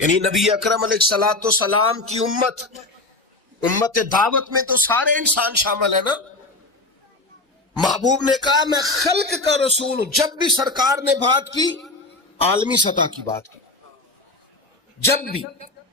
یعنی نبی اکرم علیہ السلام کی امت دعوت میں تو سارے انسان شامل ہیں نا۔ محبوب نے کہا میں خلق کا رسول ہوں۔ جب بھی سرکار نے بات کی عالمی سطح کی بات کی، جب بھی۔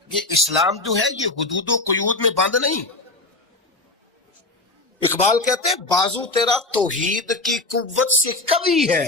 یہ اسلام جو ہے یہ حدود و قیود میں بند نہیں۔ اقبال کہتے ہیں بازو تیرا توحید کی قوت سے قوی ہے۔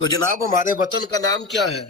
تو جناب ہمارے وطن کا نام کیا ہے؟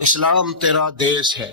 اسلام تیرا دیس ہے،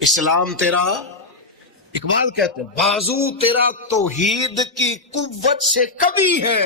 اسلام تیرا، اقبال کہتے ہیں بازو تیرا توحید کی قوت سے قوی ہے،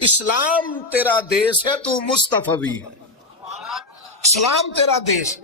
اسلام تیرا دیس ہے تو مصطفی ہے۔ اسلام تیرا دیس۔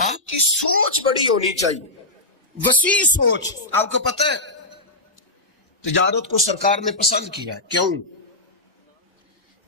آپ کی سوچ بڑی ہونی چاہیے، وسیع سوچ۔ آپ کو پتہ ہے تجارت کو سرکار نے پسند کیا ہے، کیوں؟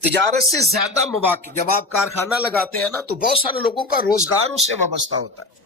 تجارت سے زیادہ مواقع، جب آپ کارخانہ لگاتے ہیں نا تو بہت سارے لوگوں کا روزگار اس سے وابستہ ہوتا ہے،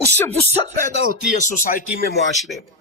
اس سے وسعت پیدا ہوتی ہے سوسائٹی میں، معاشرے میں۔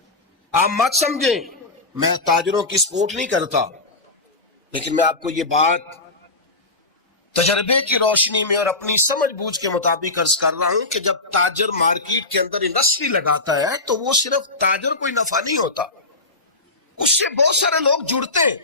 آپ مت سمجھیں میں تاجروں کی سپورٹ نہیں کرتا، لیکن میں آپ کو یہ بات تجربے کی روشنی میں اور اپنی سمجھ بوجھ کے مطابق عرض کر رہا ہوں کہ جب تاجر مارکیٹ کے اندر انڈسٹری لگاتا ہے تو وہ صرف تاجر کوئی نفع نہیں ہوتا، اس سے بہت سارے لوگ جڑتے ہیں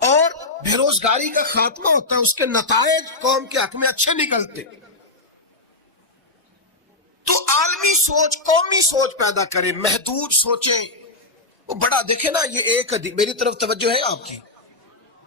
اور بے روزگاری کا خاتمہ ہوتا ہے، اس کے نتائج قوم کے حق میں اچھے نکلتے۔ تو عالمی سوچ، قومی سوچ پیدا کریں، محدود سوچیں۔ وہ بڑا دیکھیں نا، یہ ایک حدیث میری طرف توجہ ہے آپ کی،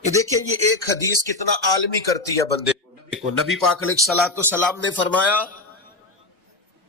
یہ دیکھیں یہ ایک حدیث کتنا عالمی کرتی ہے بندے کو۔ نبی پاک علیہ السلام نے فرمایا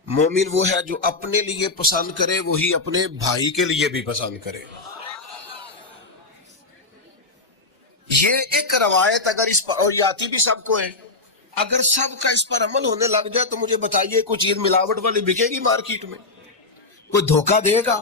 مومن وہ ہے جو اپنے لیے پسند کرے وہی اپنے بھائی کے لیے بھی پسند کرے۔ یہ ایک روایت اگر اس پر، اور یہ آتی بھی سب کو ہے، اگر سب کا اس پر عمل ہونے لگ جائے تو مجھے بتائیے کوئی چیز ملاوٹ والی بکے گی مارکیٹ میں؟ کوئی دھوکہ دے گا؟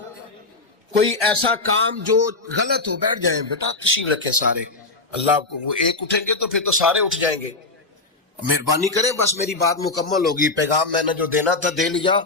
کوئی ایسا کام جو غلط ہو؟ بیٹھ جائیں بیٹا، تشریف رکھیں سارے، اللہ کو وہ ایک اٹھیں گے تو پھر تو سارے اٹھ جائیں گے۔ مہربانی کریں، بس میری بات مکمل ہوگی، پیغام میں نے جو دینا تھا دے لیا،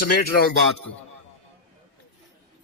سمیٹ رہا ہوں بات کو۔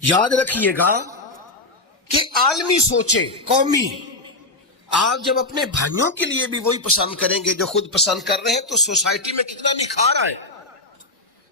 یاد رکھیے گا کہ عالمی سوچے، قومی۔ آپ جب اپنے بھائیوں کے لیے بھی وہی پسند کریں گے جو خود پسند کر رہے ہیں تو سوسائٹی میں کتنا نکھار آئے۔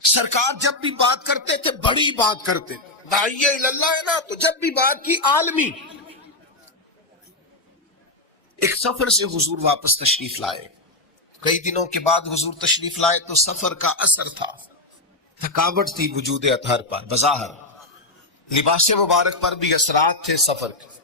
سرکار جب بھی بات کرتے تھے بڑی بات کرتے، داعیہ اللہ ہے نا، تو جب بھی بات کی عالمی۔ ایک سفر سے حضور واپس تشریف لائے، کئی دنوں کے بعد حضور تشریف لائے تو سفر کا اثر تھا، تھکاوٹ تھی وجود اطہر پر، بظاہر لباس مبارک پر بھی اثرات تھے سفر کے۔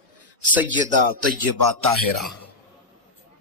سیدہ طیبہ طاہرہ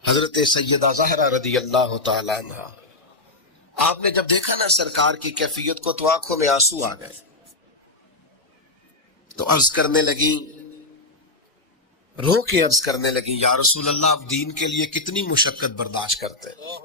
حضرت سیدہ زہرا رضی اللہ تعالیٰ عنہ، آپ نے جب دیکھا نا سرکار کی کیفیت کو تو آنکھوں میں آنسو آ گئے، تو عرض کرنے لگیں، رو کے عرض کرنے لگیں یا رسول اللہ آپ دین کے لیے کتنی مشقت برداشت کرتے ہیں،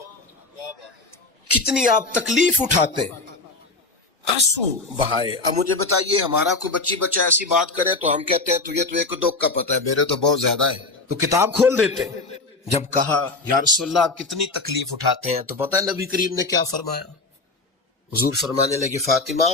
کتنی آپ تکلیف اٹھاتے ہیں، آنسو بہائے۔ اب مجھے بتائیے ہمارا کوئی بچی بچہ ایسی بات کرے تو ہم کہتے ہیں تجھے تو ایک دکھ کا پتہ ہے، میرے تو بہت زیادہ ہے، تو کتاب کھول دیتے ہیں۔ جب کہا یا رسول اللہ آپ کتنی تکلیف اٹھاتے ہیں، تو پتہ ہے نبی کریم نے کیا فرمایا؟ حضور فرمانے لگے فاطمہ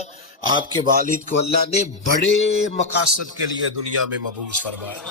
آپ کے والد کو اللہ نے بڑے مقاصد کے لیے دنیا میں مبعوث فرمایا،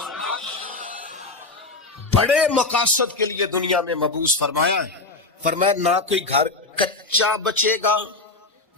بڑے مقاصد کے لیے دنیا میں مبعوث فرمایا ہے۔ فرمایا نہ کوئی گھر کچا بچے گا،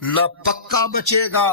نہ پکا بچے گا،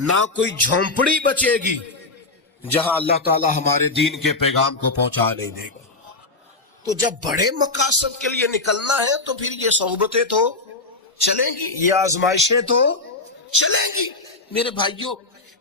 نہ کوئی جھونپڑی بچے گی جہاں اللہ تعالی ہمارے دین کے پیغام کو پہنچا نہیں دے گا۔ تو جب بڑے مقاصد کے لیے نکلنا ہے تو پھر یہ صحبتیں تو چلیں گی، یہ آزمائشیں تو چلیں گی۔ میرے بھائیوں،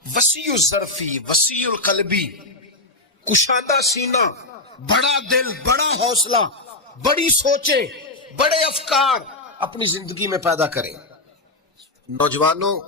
وسیع الظرفی، وسیع القلبی، کشادہ سینہ، بڑا دل، بڑا حوصلہ، بڑی سوچیں، بڑے افکار اپنی زندگی میں پیدا کریں۔ نوجوانوں،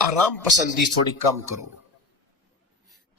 آرام پسندی تھوڑی کم کرو۔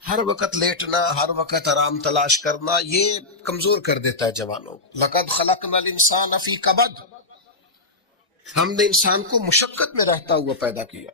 ہر وقت لیٹنا، ہر وقت آرام تلاش کرنا، یہ کمزور کر دیتا ہے جوانوں۔ لقد خلقنا الانسان فی کبد، ہم نے انسان کو مشقت میں رہتا ہوا پیدا کیا۔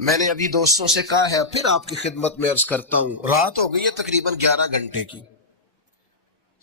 میں نے ابھی دوستوں سے کہا ہے، پھر آپ کی خدمت میں عرض کرتا ہوں، رات ہو گئی ہے تقریباً 11 گھنٹے کی،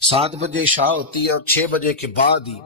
7 بجے عشاء ہوتی ہے اور 6 بجے کے بعد ہی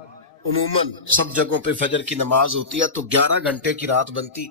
عموماً سب جگہوں پہ فجر کی نماز ہوتی ہے، تو 11 گھنٹے کی رات بنتی۔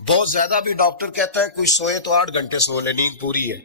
بہت زیادہ بھی ڈاکٹر کہتا ہے کوئی سوئے تو 8 گھنٹے سو لے، نیند پوری ہے۔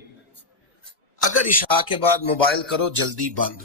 اگر عشاء کے بعد موبائل کرو جلدی بند،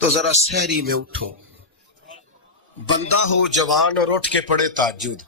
تو ذرا سحری میں اٹھو، بندہ ہو جوان اور اٹھ کے پڑھے تہجد،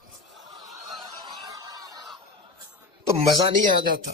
تو مزہ نہیں آ جاتا؟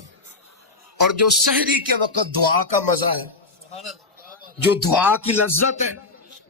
اور جو سحری کے وقت دعا کا مزہ ہے، جو دعا کی لذت ہے،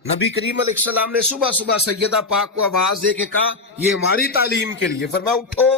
نبی کریم علیہ السلام نے صبح صبح سیدہ پاک کو آواز دے کے کہا یہ ہماری تعلیم کے لیے، فرمایا اٹھو،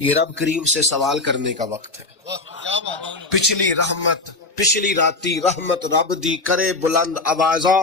یہ رب کریم سے سوال کرنے کا وقت ہے۔ پچھلی رحمت، پچھلی راتی رحمت رب دی کرے بلند آوازہ،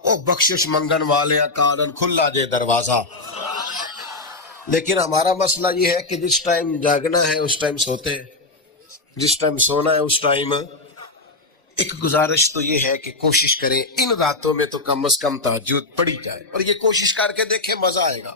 او بخشش منگن والے کارن کھلا جے دروازہ۔ لیکن ہمارا مسئلہ یہ ہے کہ جس ٹائم جاگنا ہے اس ٹائم سوتے ہیں، جس ٹائم سونا ہے اس ٹائم۔ ایک گزارش تو یہ ہے کہ کوشش کریں ان راتوں میں تو کم از کم تہجد پڑھی جائے، اور یہ کوشش کر کے دیکھیں مزہ آئے گا۔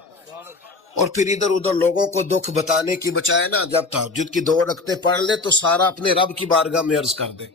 اور پھر ادھر ادھر لوگوں کو دکھ بتانے کی بجائے نا، جب تہجد کی 2 رکعتیں پڑھ لے تو سارا اپنے رب کی بارگاہ میں عرض کر دے،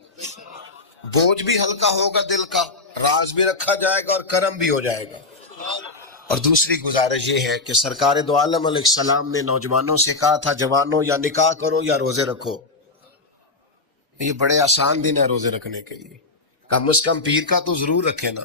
بوجھ بھی ہلکا ہوگا دل کا، راز بھی رکھا جائے گا اور کرم بھی ہو جائے گا۔ اور دوسری گزارش یہ ہے کہ سرکار دو عالم علیہ السلام نے نوجوانوں سے کہا تھا جوانوں یا نکاح کرو یا روزے رکھو۔ یہ بڑے آسان دن ہے روزے رکھنے کے لیے، کم از کم پیر کا تو ضرور رکھے نا،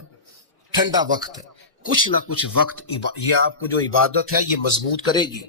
ٹھنڈا وقت ہے، کچھ نہ کچھ وقت یہ آپ کو جو عبادت ہے یہ مضبوط کرے گی،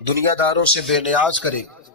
دنیا داروں سے بے نیاز کرے گی۔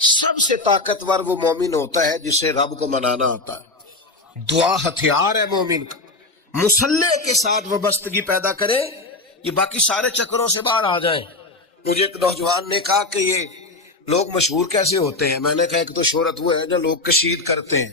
سب سے طاقتور وہ مومن ہوتا ہے جسے رب کو منانا آتا ہے۔ دعا ہتھیار ہے مومن کا، مسلح کے ساتھ وابستگی پیدا کرے، یہ باقی سارے چکروں سے باہر آ جائیں۔ مجھے ایک نوجوان نے کہا کہ یہ لوگ مشہور کیسے ہوتے ہیں؟ میں نے کہا ایک تو شہرت وہ ہے جو لوگ کشید کرتے ہیں،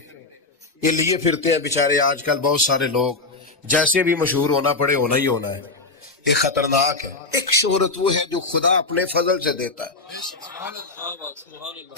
یہ لیے پھرتے ہیں بیچارے آج کل بہت سارے لوگ، جیسے بھی مشہور ہونا پڑے ہونا ہی ہونا ہے، یہ خطرناک ہے۔ ایک شہرت وہ ہے جو خدا اپنے فضل سے دیتا ہے،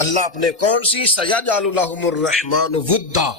اللہ اپنے کون سی سیجعل لہم الرحمن ودا،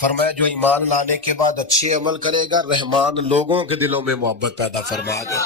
فرمایا جو ایمان لانے کے بعد اچھے عمل کرے گا رحمان لوگوں کے دلوں میں محبت پیدا فرما دے۔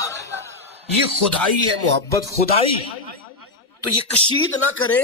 یہ خدائی ہے، محبت خدائی۔ تو یہ کشید نہ کرے،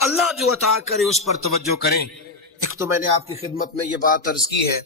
اللہ جو عطا کرے اس پر توجہ کریں۔ ایک تو میں نے آپ کی خدمت میں یہ بات عرض کی ہے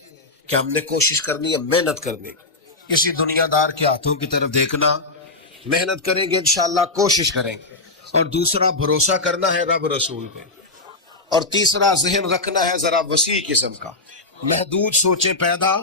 کہ ہم نے کوشش کرنی ہے محنت کرنے کی، کسی دنیا دار کے ہاتھوں کی طرف دیکھنا، محنت کریں گے انشاءاللہ، کوشش کریں گے۔ اور دوسرا بھروسہ کرنا ہے رب رسول پہ، اور تیسرا ذہن رکھنا ہے ذرا وسیع قسم کا، محدود سوچیں پیدا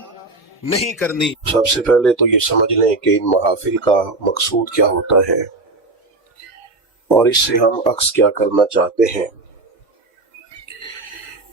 نہیں کرنی۔ سب سے پہلے تو یہ سمجھ لیں کہ ان محافل کا مقصود کیا ہوتا ہے اور اس سے ہم عکس کیا کرنا چاہتے ہیں۔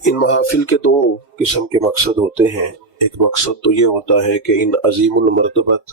ان محافل کے 2 قسم کے مقصد ہوتے ہیں۔ ایک مقصد تو یہ ہوتا ہے کہ ان عظیم المرتبت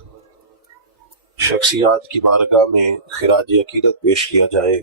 شخصیات کی بارگاہ میں خراج عقیدت پیش کیا جائے،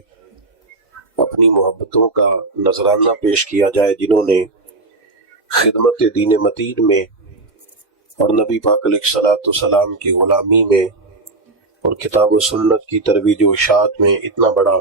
اپنی محبتوں کا نذرانہ پیش کیا جائے، جنہوں نے خدمت دین متین میں اور نبی پاک علیہ الصلوۃ والسلام کی غلامی میں اور کتاب و سنت کی ترویج و اشاعت میں اتنا بڑا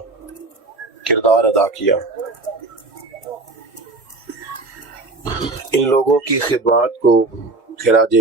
کردار ادا کیا۔ ان لوگوں کی خدمات کو خراج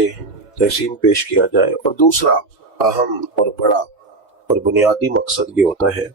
تحسین پیش کیا جائے۔ اور دوسرا اہم اور بڑا اور بنیادی مقصد یہ ہوتا ہے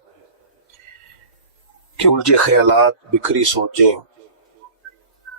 کہ الجھے خیالات، بکھری سوچیں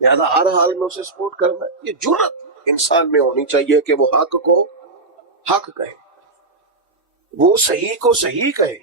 لہذا ہر حال میں اسے سپورٹ کرنا ہے. یہ جرت انسان میں ہونی چاہیے کہ وہ حق کو حق کہے، وہ صحیح کو صحیح کہے.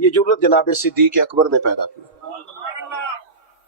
یہ جرت جناب صدیق اکبر نے پیدا کی،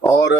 اور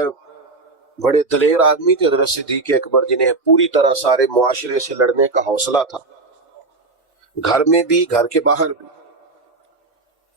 بڑے دلیر آدمی تھے حضرت صدیق اکبر، جنہیں پوری طرح سارے معاشرے سے لڑنے کا حوصلہ تھا، گھر میں بھی گھر کے باہر بھی.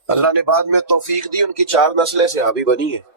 اللہ نے بعد میں توفیق دی، ان کی 4 نسلیں صحابی بنی ہیں،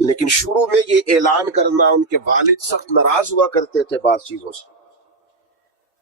لیکن شروع میں یہ اعلان کرنا، ان کے والد سخت ناراض ہوا کرتے تھے بعض چیزوں سے،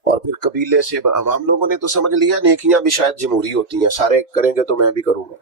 اور پھر قبیلے سے عوام لوگوں نے تو سمجھ لیا نیکیاں بھی شاید جمہوری ہوتی ہیں، سارے کریں گے تو میں بھی کروں گا.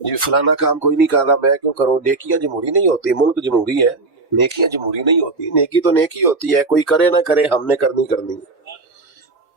یہ فلانا کام کوئی نہیں کر رہا میں کیوں کروں. نیکیاں جمہوری نہیں ہوتی، ملک جمہوری ہے، نیکیاں جمہوری نہیں ہوتی. نیکی تو نیکی ہوتی ہے، کوئی کرے نہ کرے ہم نے کرنی.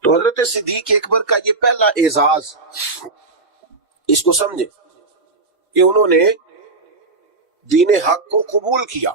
تو حضرت صدیق اکبر کا یہ پہلا اعزاز، اس کو سمجھے کہ انہوں نے دین حق کو قبول کیا،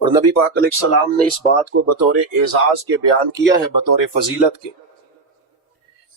اور نبی پاک علیہ السلام نے اس بات کو بطور اعزاز کے بیان کیا ہے، بطور فضیلت کے.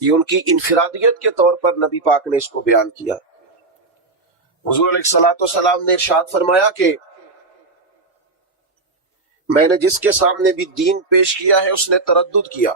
یہ ان کی انفرادیت کے طور پر نبی پاک نے اس کو بیان کیا. حضور علیہ السلام نے ارشاد فرمایا کہ میں نے جس کے سامنے بھی دین پیش کیا ہے اس نے تردد کیا.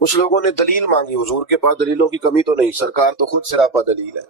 کچھ لوگوں نے دلیل مانگی، حضور کے پاس دلیلوں کی کمی تو نہیں، سرکار تو خود سراپا دلیل ہے.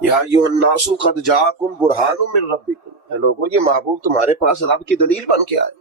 یا ایھا الناس قد جاءکم برہان من ربکم، اے لوگوں یہ محبوب تمہارے پاس رب کی دلیل بن کے آئے.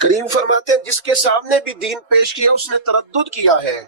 کریم فرماتے ہیں جس کے سامنے بھی دین پیش کیا اس نے تردد کیا ہے.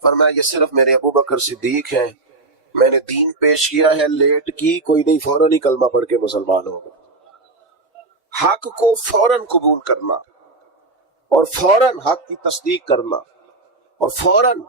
فرمایا یہ صرف میرے ابو بکر صدیق ہیں، میں نے دین پیش کیا ہے لیٹ کی کوئی نہیں، فوراً ہی کلمہ پڑھ کے مسلمان ہو گئے. حق کو فوراً قبول کرنا، اور فوراً حق کی تصدیق کرنا، اور فوراً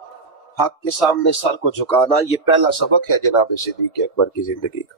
حق کے سامنے سر کو جھکانا، یہ پہلا سبق ہے جناب صدیق اکبر کی زندگی کا.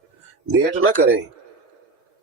لیٹ نہ کریں،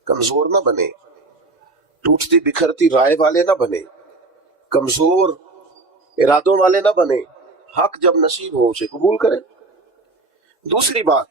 کمزور نہ بنے، ٹوٹتی بکھرتی رائے والے نہ بنے، کمزور ارادوں والے نہ بنے. حق جب نصیب ہو اسے قبول کریں. دوسری بات،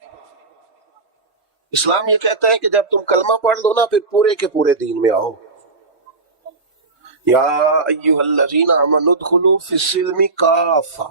اسلام یہ کہتا ہے کہ جب تم کلمہ پڑھ لو نا پھر پورے کے پورے دین میں آؤ. یا ایھا الذین آمنوا ادخلوا فی السلم کافہ،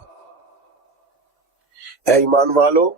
اے ایمان والو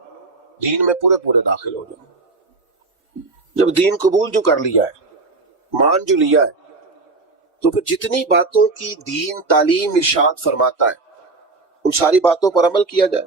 دین میں پورے داخل ہو جاؤ. جب دین قبول جو کر لیا ہے، مان جو لیا ہے، تو پھر جتنی باتوں کی دین تعلیم ارشاد فرماتا ہے ان ساری باتوں پر عمل کیا جائے.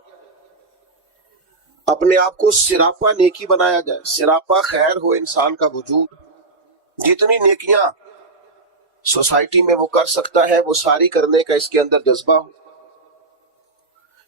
اپنے آپ کو سراپا نیکی بنایا جائے، سراپا خیر ہو انسان کا وجود. جتنی نیکیاں سوسائٹی میں وہ کر سکتا ہے وہ ساری کرنے کا اس کے اندر جذبہ ہو،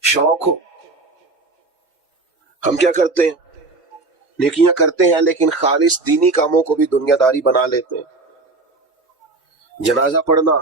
شوق ہو. ہم کیا کرتے ہیں؟ نیکیاں کرتے ہیں لیکن خالص دینی کاموں کو بھی دنیا داری بنا لیتے ہیں. جنازہ پڑھنا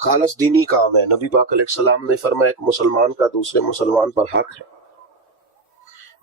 خالص دینی کام ہے. نبی پاک علیہ السلام نے فرمایا ایک مسلمان کا دوسرے مسلمان پر حق ہے.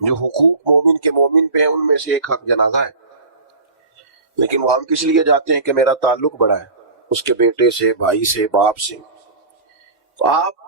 جو حقوق مومن کے مومن پہ ہیں ان میں سے ایک حق جنازہ ہے. لیکن وہ ہم کس لیے جاتے ہیں کہ میرا تعلق بڑا ہے اس کے بیٹے سے، بھائی سے، باپ سے. تو آپ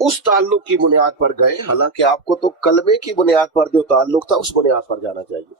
اس تعلق کی بنیاد پر گئے، حالانکہ آپ کو تو کلمے کی بنیاد پر جو تعلق تھا اس بنیاد پر جانا چاہیے.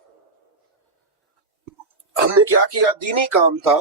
ہم نے کیا کیا؟ دینی کام تھا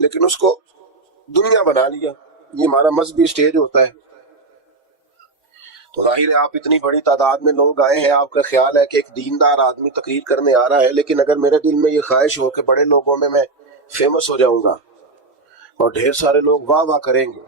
لیکن اس کو دنیا بنا لیا. یہ ہمارا مذہبی سٹیج ہوتا ہے. تو ظاہر ہے آپ اتنی بڑی تعداد میں لوگ آئے ہیں، آپ کا خیال ہے کہ ایک دیندار آدمی تقریر کرنے آ رہا ہے، لیکن اگر میرے دل میں یہ خواہش ہو کہ بڑے لوگوں میں فیمس ہو جاؤں گا اور ڈھیر سارے لوگ واہ واہ کریں گے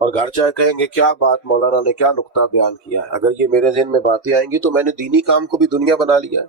اور گھر چاہے کہیں گے کیا بات مولانا نے کیا نقطہ بیان کیا ہے، اگر یہ میرے ذہن میں باتیں آئیں گی تو میں نے دینی کام کو بھی دنیا بنا لیا.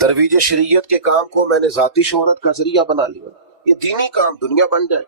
ترویج شریعت کے کام کو میں نے ذاتی شہرت کا ذریعہ بنا لیا. یہ دینی کام دنیا بن جائے.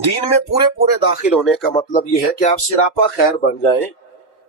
دین میں پورے داخل ہونے کا مطلب یہ ہے کہ آپ سراپا خیر بن جائیں.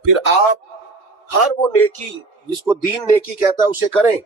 پھر آپ ہر وہ نیکی جس کو دین نیکی کہتا ہے اسے کریں،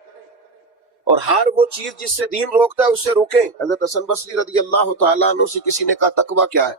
اور ہر وہ چیز جس سے دین روکتا ہے اسے روکیں. حضرت حسن بصری رضی اللہ تعالیٰ عنہ سے کسی نے کہا تقویٰ کیا ہے؟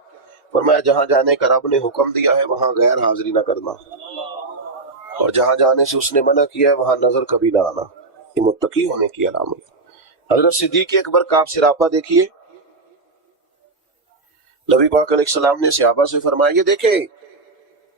فرمایا جہاں جانے کا رب نے حکم دیا ہے وہاں غیر حاضری نہ کرنا، اور جہاں جانے سے اس نے منع کیا ہے وہاں نظر کبھی نہ آنا. یہ متقی ہونے کی علامت. حضرت صدیق اکبر کا آپ سراپا دیکھیے. نبی پاک علیہ السلام نے صحابہ سے فرمایا یہ دیکھیں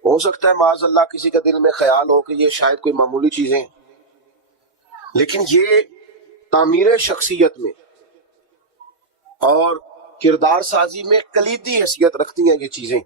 ہو سکتا ہے معاذ اللہ کسی کا دل میں خیال ہو کہ یہ شاید کوئی معمولی چیزیں، لیکن یہ تعمیر شخصیت میں اور کردار سازی میں کلیدی حیثیت رکھتی ہیں. یہ چیزیں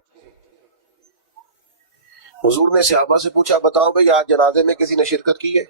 حضور نے صحابہ سے پوچھا بتاؤ بھائی آج جنازے میں کسی نے شرکت کی ہے؟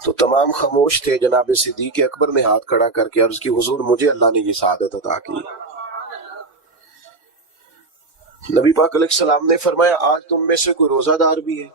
تو تمام خاموش تھے. جناب صدیق اکبر نے ہاتھ کھڑا کر کے عرض کی حضور مجھے اللہ نے یہ سعادت عطا کی. نبی پاک علیہ السلام نے فرمایا آج تم میں سے کوئی روزہ دار بھی ہے؟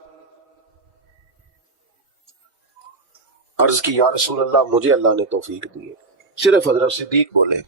عرض کی یا رسول اللہ مجھے اللہ نے توفیق دی ہے. صرف حضرت صدیق بولے.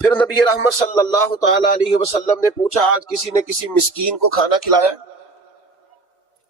پھر نبی رحمت صلی اللہ تعالی علیہ وسلم نے پوچھا آج کسی نے کسی مسکین کو کھانا کھلایا؟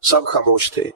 سب خاموش تھے.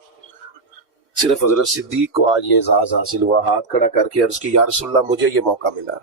صرف حضرت صدیق کو آج یہ اعزاز حاصل ہوا. ہاتھ کھڑا کر کے عرض کی یا رسول اللہ مجھے یہ موقع ملا.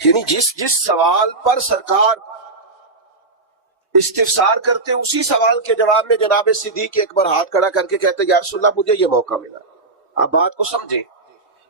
یعنی جس سوال پر سرکار استفسار کرتے اسی سوال کے جواب میں جناب صدیق ایک بار ہاتھ کھڑا کر کے کہتے یا رسول اللہ مجھے یہ موقع ملا. آپ بات کو سمجھیں.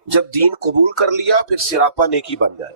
جب دین قبول کر لیا پھر سراپا نیکی بن جائے.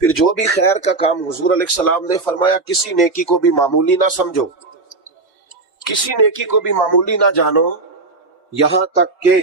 پھر جو بھی خیر کا کام حضور علیہ السلام نے فرمایا کسی نیکی کو بھی معمولی نہ سمجھو, کسی نیکی کو بھی معمولی نہ جانو, یہاں تک کہ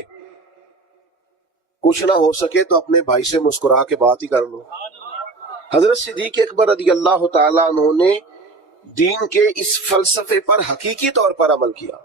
کچھ نہ ہو سکے تو اپنے بھائی سے مسکرا کے بات ہی کر لو. حضرت صدیق اکبر رضی اللہ تعالیٰ عنہ نے دین کے اس فلسفے پر حقیقی طور پر عمل کیا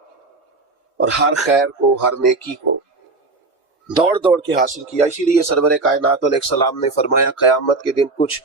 اور ہر خیر کو ہر نیکی کو دوڑ دوڑ کے حاصل کیا. اسی لیے سرور کائنات علیہ السلام نے فرمایا قیامت کے دن کچھ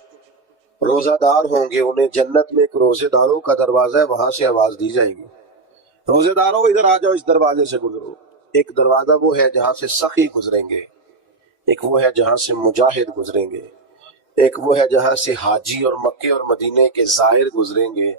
روزہ دار ہوں گے, انہیں جنت میں ایک روزے داروں کا دروازہ ہے, وہاں سے آواز دی جائے گی روزے داروں ادھر آ جاؤ, اس دروازے سے گزرو. ایک دروازہ وہ ہے جہاں سے سخی گزریں گے, ایک وہ ہے جہاں سے مجاہد گزریں گے, ایک وہ ہے جہاں سے حاجی اور مکے اور مدینے کے زائر گزریں گے.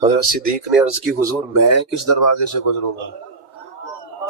حضرت صدیق نے عرض کی حضور میں کس دروازے سے گزروں گا؟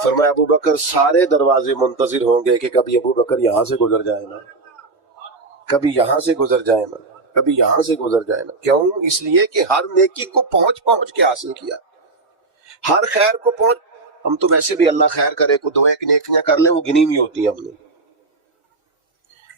فرمایا ابو بکر سارے دروازے منتظر ہوں گے کہ کبھی ابو بکر یہاں سے گزر جائے نا, کبھی یہاں سے گزر جائے نا, کبھی یہاں سے گزر جائے نا. کیوں؟ اس لیے کہ ہر نیکی کو پہنچ کے حاصل کیا, ہر خیر کو پہنچ. ہم تو ویسے بھی اللہ خیر کرے کو دو ایک نیکیاں کر لیں وہ گنی ہوئی ہوتی ہیں, ہم نے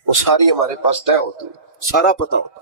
وہ ساری ہمارے پاس طے ہوتی ہے, سارا پتہ ہوتا.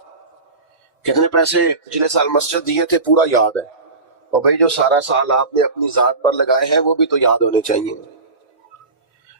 کتنے پیسے پچھلے سال مسجد دیے تھے پورا یاد ہے, اور بھائی جو سارا سال آپ نے اپنی ذات پر لگائے ہیں وہ بھی تو یاد ہونے چاہیے.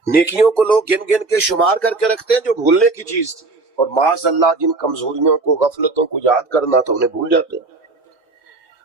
نیکیوں کو لوگ گن گن کے شمار کر کے رکھتے ہیں جو بھولنے کی چیز تھی, اور معاذ اللہ جن کمزوریوں کو غفلتوں کو یاد کرنا تو انہیں بھول جاتے ہیں.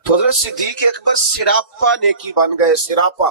تو حضرت صدیق اکبر سراپا نیکی بن گئے. سراپا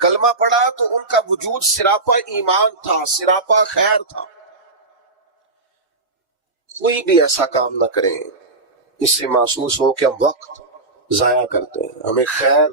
کلمہ پڑھا تو ان کا وجود سراپا ایمان تھا, سراپا خیر تھا. کوئی بھی ایسا کام نہ کریں اس سے محسوس ہو کہ ہم وقت ضائع کرتے ہیں, ہمیں خیر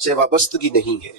سے وابستگی نہیں ہے.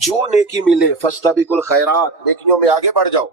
جو نیکی ملے فاستبقوا الخیرات, نیکیوں میں آگے بڑھ جاؤ.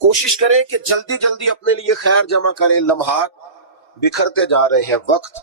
کوشش کریں کہ جلدی جلدی اپنے لیے خیر جمع کریں. لمحات بکھرتے جا رہے ہیں, وقت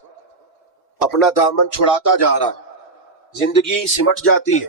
اپنا دامن چھڑاتا جا رہا ہے, زندگی سمٹ جاتی ہے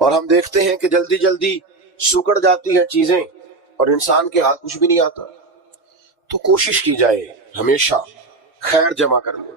اور ہم دیکھتے ہیں کہ جلدی جلدی سکڑ جاتی ہیں چیزیں اور انسان کے ہاتھ کچھ بھی نہیں آتا. تو کوشش کی جائے ہمیشہ خیر جمع کرنے,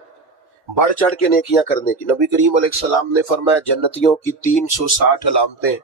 بڑھ چڑھ کے نیکیاں کرنے کی. نبی کریم علیہ السلام نے فرمایا جنتیوں کی 360 علامتیں,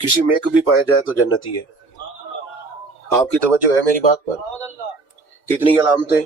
کسی میں ایک بھی پایا جائے تو جنتی ہے. آپ کی توجہ ہے میری بات پر؟ کتنی علامتیں؟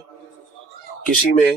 کسی میں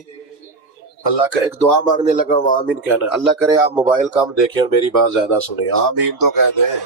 اللہ کا ایک دعا مانگنے لگا وہ آمین کہنا. اللہ کرے آپ موبائل کام دیکھیں اور میری بات زیادہ سنیں, آمین تو کہتے ہیں,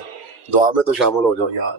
دعا میں تو شامل ہو جاؤ یار,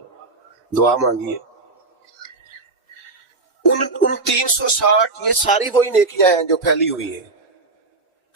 دعا مانگیے. ان 360 یہ ساری وہی نیکیاں ہیں جو پھیلی ہوئی ہیں.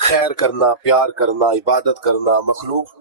خیر کرنا, پیار کرنا, عبادت کرنا, مخلوق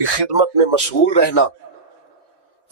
کی خدمت میں مشغول رہنا.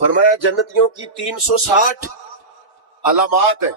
فرمایا جنتیوں کی 360 علامات ہیں,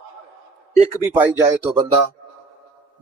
ایک بھی پائی جائے تو بندہ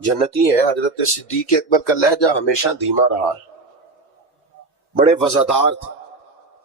جنتی ہے. حضرت صدیق اکبر کا لہجہ ہمیشہ دھیما رہا ہے, بڑے وزادار تھے.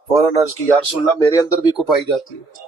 فوراً عرض کی یا رسول اللہ میرے اندر بھی کو پائی جاتی ہے.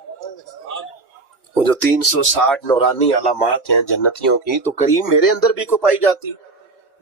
وہ جو 360 نورانی علامات ہیں جنتیوں کی تو کریم میرے اندر بھی کو پائی جاتی.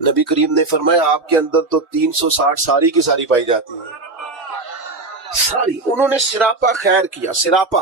نبی کریم نے فرمایا آپ کے اندر تو 360 ساری کی ساری پائی جاتی ہیں, ساری. انہوں نے سراپا خیر کیا, سراپا.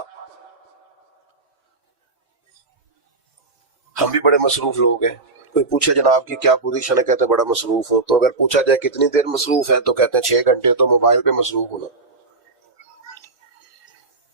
ہم بھی بڑے مصروف لوگ ہیں. کوئی پوچھے جناب کی کیا پوزیشن ہے, کہتے بڑا مصروف ہو. تو اگر پوچھا جائے کتنی دیر مصروف ہے تو کہتے ہیں 6 گھنٹے تو موبائل پہ مصروف ہونا.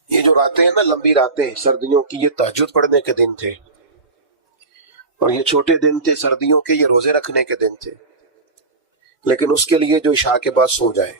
یہ جو راتیں ہیں نا لمبی راتیں سردیوں کی, یہ تہجد پڑھنے کے دن تھے, اور یہ چھوٹے دن تھے سردیوں کے, یہ روزے رکھنے کے دن تھے. لیکن اس کے لیے جو عشاء کے بعد سو جائے,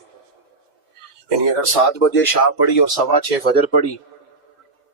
یعنی اگر 7 بجے عشاء پڑھی اور 6:15 فجر پڑھی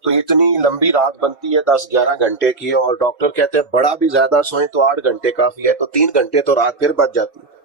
تو اتنی لمبی رات بنتی ہے 10-11 گھنٹے کی، اور ڈاکٹر کہتے ہیں بڑا بھی زیادہ سوئیں تو 8 گھنٹے کافی ہے، تو 3 گھنٹے تو رات پھر بچ جاتی ہے۔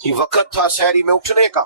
یہ وقت تھا سحری میں اٹھنے کا،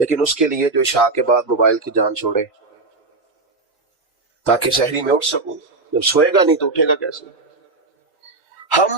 لیکن اس کے لیے جو عشاء کے بعد موبائل کی جان چھوڑے تاکہ سحری میں اٹھ سکوں، جب سوئے گا نہیں تو اٹھے گا کیسے؟ ہم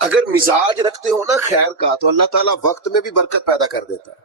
اگر مزاج رکھتے ہو نا خیر کا، تو اللہ تعالیٰ وقت میں بھی برکت پیدا کر دیتا ہے۔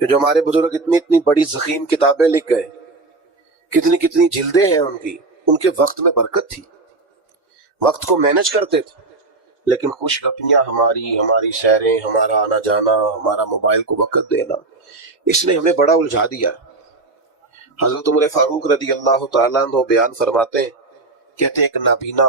کہ جو ہمارے بزرگ اتنی بڑی ضخیم کتابیں لکھ گئے، کتنی جلدیں ہیں ان کے وقت میں برکت تھی، وقت کو مینج کرتے تھے۔ لیکن خوش گپیاں ہماری سیریں، ہمارا آنا جانا، ہمارا موبائل کو وقت دینا، اس نے ہمیں بڑا الجھا دیا۔ حضرت عمر فاروق رضی اللہ تعالیٰ عنہ بیان فرماتے ہیں، کہتے ہیں ایک نابینا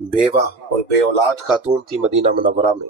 بیوہ اور بے اولاد خاتون تھی مدینہ منورہ میں،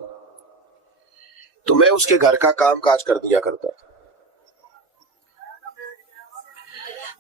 تو میں اس کے گھر کا کام کاج کر دیا کرتا تھا۔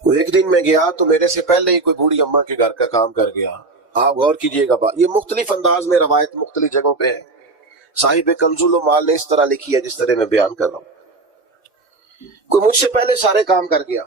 وہ ایک دن میں گیا تو میرے سے پہلے ہی کوئی بوڑھی اماں کے گھر کا کام کر گیا۔ آپ غور کیجئے گا، یہ مختلف انداز میں روایت مختلف جگہوں پہ ہے۔ صاحب کنز المال نے اس طرح لکھی ہے جس طرح میں بیان کر رہا ہوں۔ کوئی مجھ سے پہلے سارے کام کر گیا۔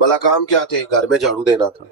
بھلا کام کیا تھے؟ گھر میں جھاڑو دینا تھا،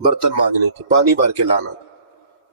برتن مانجنے تھے، پانی بھر کے لانا تھا۔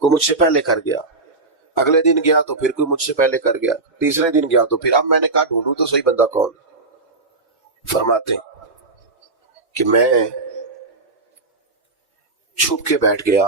کوئی مجھ سے پہلے کر گیا، اگلے دن گیا تو پھر کوئی مجھ سے پہلے کر گیا، تیسرے دن گیا تو پھر۔ اب میں نے کہا ڈھونڈوں تو صحیح بندہ کون؟ فرماتے ہیں کہ میں چھپ کے بیٹھ گیا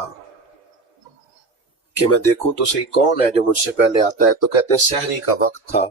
کہ میں دیکھوں تو صحیح کون ہے جو مجھ سے پہلے آتا ہے۔ تو کہتے ہیں سحری کا وقت تھا،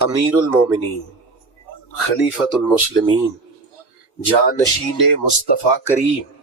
امیر المومنین، خلیفۃ المسلمین، جانشین مصطفیٰ کریم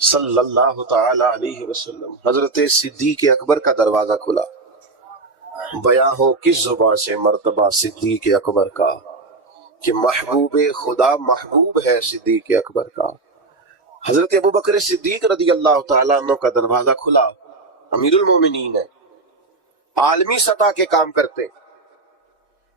صلی اللہ تعالی علیہ وسلم، حضرت صدیق اکبر کا دروازہ کھلا۔ بیاں ہو کس زبان سے مرتبہ صدیق اکبر کا، کہ محبوب خدا محبوب ہے صدیق اکبر کا۔ حضرت ابوبکر صدیق رضی اللہ تعالیٰ عنہ کا دروازہ کھلا، امیر المومنین ہے، عالمی سطح کے کام کرتے،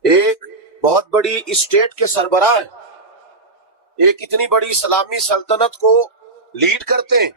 ایک بہت بڑی اسٹیٹ کے سربراہ ہیں، ایک اتنی بڑی اسلامی سلطنت کو لیڈ کرتے ہیں،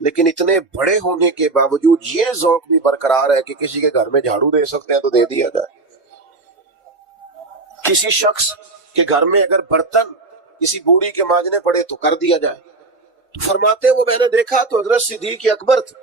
لیکن اتنے بڑے ہونے کے باوجود یہ ذوق بھی برقرار ہے کہ کسی کے گھر میں جھاڑو دے سکتے ہیں تو دے دیا جائے۔ کسی شخص کے گھر میں اگر برتن کسی بوڑھی کے مانجنے پڑے تو کر دیا جائے۔ فرماتے وہ میں نے دیکھا تو حضرت صدیق اکبر تھے،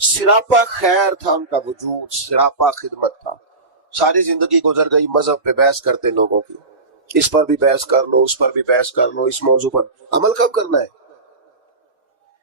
سراپا خیر تھا ان کا وجود، سراپا خدمت تھا۔ ساری زندگی گزر گئی مذہب پہ بحث کرتے لوگوں کی، اس پر بھی بحث کر لو، اس پر بھی بحث کر لو، اس موضوع پر عمل کب کرنا ہے؟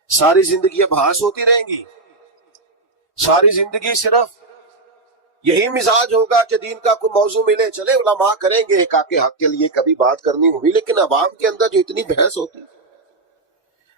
ساری زندگی ابحاث ہوتی رہیں گی، ساری زندگی صرف یہی مزاج ہوگا کہ دین کا کوئی موضوع ملے چلے علماء کریں گے حق کے لیے کبھی بات کرنی ہوگی، لیکن عوام کے اندر جو اتنی بحث ہوتی ہے،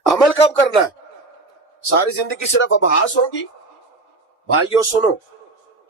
عمل کب کرنا ہے؟ ساری زندگی صرف ابحاث ہوگی۔ بھائیو سنو،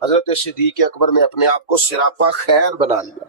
حضرت صدیق اکبر نے اپنے آپ کو سراپا خیر بنا لیا۔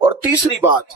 اور تیسری بات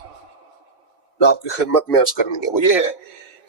جو آپ کی خدمت میں عرض کرنی ہے وہ یہ ہے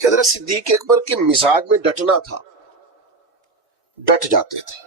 کہ حضرت صدیق اکبر کے مزاج میں ڈٹنا تھا، ڈٹ جاتے تھے۔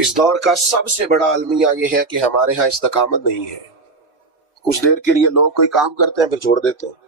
اس دور کا سب سے بڑا المیہ یہ ہے کہ ہمارے ہاں استقامت نہیں ہے۔ کچھ دیر کے لیے لوگ کوئی کام کرتے ہیں پھر چھوڑ دیتے ہیں۔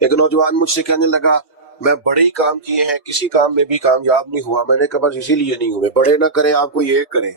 ایک نوجوان مجھ سے کہنے لگا میں بڑے ہی کام کیے ہیں، کسی کام میں بھی کامیاب نہیں ہوا۔ میں نے کہا بس اسی لیے نہیں ہوئے، بڑے نہ کریں آپ کو یہ کریں،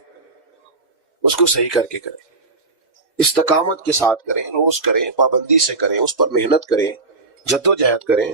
اس کو صحیح کر کے کریں، استقامت کے ساتھ کریں، روز کریں، پابندی سے کریں، اس پر محنت کریں، جدوجہد کریں۔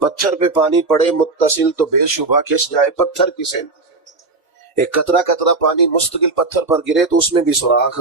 پتھر پہ پانی پڑے متصل تو بے شبہ کھس جائے پتھر کی سیل۔ ایک قطرہ قطرہ پانی مستقل پتھر پر گرے تو اس میں بھی سوراخ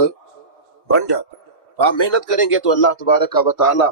بن جاتا ہے۔ آپ محنت کریں گے تو اللہ تبارک و تعالی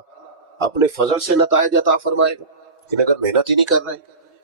اپنے فضل سے نتائج عطا فرمائے گا، لیکن اگر محنت ہی نہیں کر رہے۔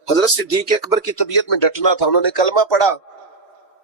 حضرت صدیق اکبر کی طبیعت میں ڈٹنا تھا، انہوں نے کلمہ پڑھا،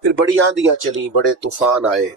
پھر بڑی آندیاں چلیں، بڑے طوفان آئے،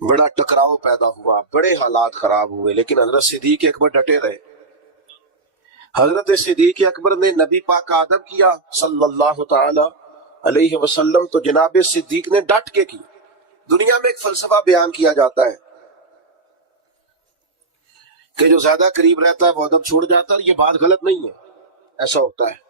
بڑا ٹکراؤ پیدا ہوا، بڑے حالات خراب ہوئے، لیکن حضرت صدیق اکبر ڈٹے رہے۔ حضرت صدیق اکبر نے نبی پاک کا ادب کیا صلی اللہ تعالی علیہ وسلم، تو جناب صدیق نے ڈٹ کے کی۔ دنیا میں ایک فلسفہ بیان کیا جاتا ہے کہ جو زیادہ قریب رہتا ہے وہ ادب چھوڑ جاتا ہے۔ یہ بات غلط نہیں ہے، ایسا ہوتا ہے۔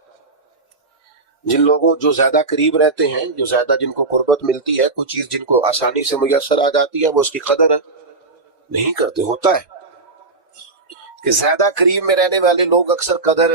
جن لوگوں جو زیادہ قریب رہتے ہیں، جو زیادہ جن کو قربت ملتی ہے، کوئی چیز جن کو آسانی سے میسر آ جاتی ہے، وہ اس کی قدر نہیں کرتے۔ ہوتا ہے کہ زیادہ قریب میں رہنے والے لوگ اکثر قدر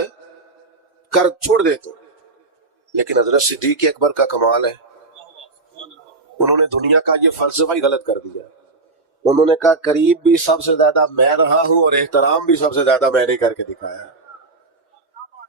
کر چھوڑ دیتے، لیکن حضرت صدیق اکبر کا کمال ہے، انہوں نے دنیا کا یہ فلسفہ ہی غلط کر دیا۔ انہوں نے کہا قریب بھی سب سے زیادہ میں رہا ہوں اور احترام بھی سب سے زیادہ میں نے کر کے دکھایا،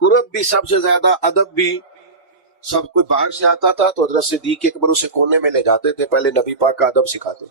قرب بھی سب سے زیادہ، ادب بھی۔ سب کوئی باہر سے آتا تھا تو حضرت صدیق اکبر اسے کونے میں لے جاتے تھے، پہلے نبی پاک کا ادب سکھاتے،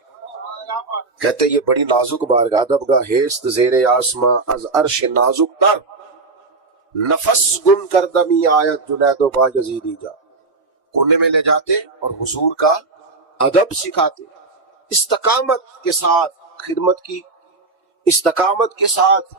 کہتے یہ بڑی نازک بارگاہ، ادب کا ہیست زیر آسماں از عرش نازک تر، نفس گن کردمی آیت جنید و با یزیدی جا، کونے میں لے جاتے اور حضور کا ادب سکھاتے، استقامت کے ساتھ خدمت کی، استقامت کے ساتھ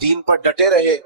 دین پر ڈٹے رہے۔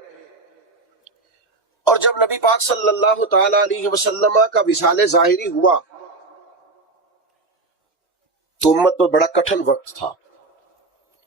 اور جب نبی پاک صلی اللہ تعالی علیہ وسلم کا وصال ظاہری ہوا تو امت پر بڑا کٹھن وقت تھا،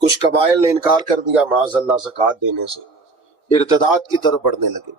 کچھ قبائل نے انکار کر دیا معاذ اللہ زکوٰۃ دینے سے، ارتداد کی طرف بڑھنے لگے۔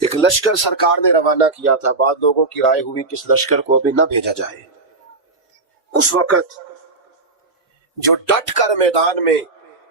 ایک لشکر سرکار نے روانہ کیا تھا، بعض لوگوں کی رائے ہوئی کہ اس لشکر کو ابھی نہ بھیجا جائے۔ اس وقت جو ڈٹ کر میدان میں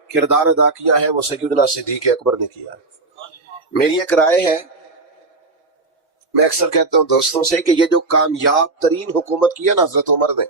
کردار ادا کیا ہے وہ سیدنا صدیق اکبر نے کیا۔ میری ایک رائے ہے، میں اکثر کہتا ہوں دوستوں سے کہ یہ جو کامیاب ترین حکومت کی ہے نا حضرت عمر نے،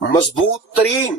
مضبوط ترین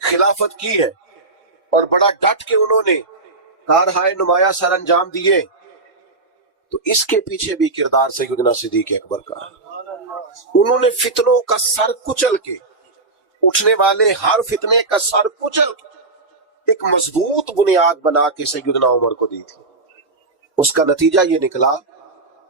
خلافت کی ہے، اور بڑا ڈٹ کے انہوں نے کارہائے نمایاں سر انجام دیے، تو اس کے پیچھے بھی کردار سیدنا صدیق اکبر کا ہے۔ انہوں نے فتنوں کا سر کچل کے، اٹھنے والے ہر فتنے کا سر کچل کے ایک مضبوط بنیاد بنا کے سیدنا عمر کو دی تھی۔ اس کا نتیجہ یہ نکلا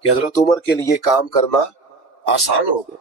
کہ حضرت عمر کے لیے کام کرنا آسان ہو گیا،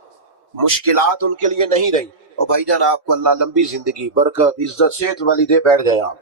مشکلات ان کے لیے نہیں رہی۔ اور بھائی جان آپ کو اللہ لمبی زندگی، برکت، عزت، صحت والی دے، بیٹھ گئے آپ،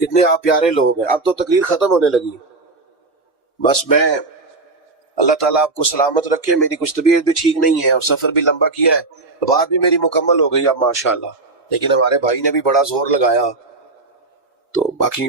کتنے آپ پیارے لوگ ہیں۔ اب تو تقریر ختم ہونے لگی، بس میں اللہ تعالیٰ آپ کو سلامت رکھے، میری کچھ طبیعت بھی ٹھیک نہیں ہے اور سفر بھی لمبا کیا ہے، بات بھی میری مکمل ہو گئی اب ماشاءاللہ، لیکن ہمارے بھائی نے بھی بڑا زور لگایا، تو باقی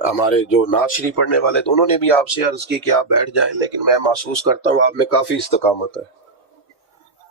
ہمارے جو نعت شریف پڑھنے والے تھے انہوں نے بھی آپ سے عرض کی کہ آپ بیٹھ جائیں، لیکن میں محسوس کرتا ہوں آپ میں کافی استقامت ہے،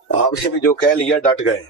آپ نے بھی جو کہہ لیا ڈٹ گئے۔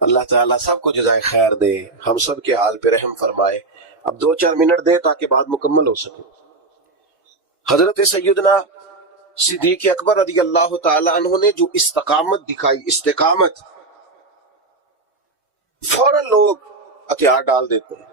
اللہ تعالیٰ سب کو جزائے خیر دے، ہم سب کے حال پہ رحم فرمائے۔ اب 2-4 منٹ دے تاکہ بات مکمل ہو سکے۔ حضرت سیدنا صدیق اکبر رضی اللہ تعالیٰ عنہ نے جو استقامت دکھائی، استقامت، فوراً لوگ ہتھیار ڈال دیتے ہیں،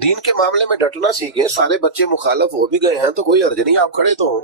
دین کے معاملے میں ڈٹنا سیکھیں۔ سارے بچے مخالف ہو بھی گئے ہیں تو کوئی حرج نہیں، آپ کھڑے تو ہوں،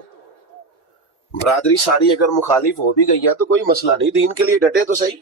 برادری ساری اگر مخالف ہو بھی گئی ہے تو کوئی مسئلہ نہیں، دین کے لیے ڈٹے تو صحیح،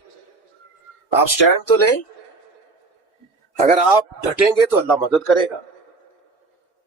آپ سٹینڈ تو لیں۔ اگر آپ ڈٹیں گے تو اللہ مدد کرے گا۔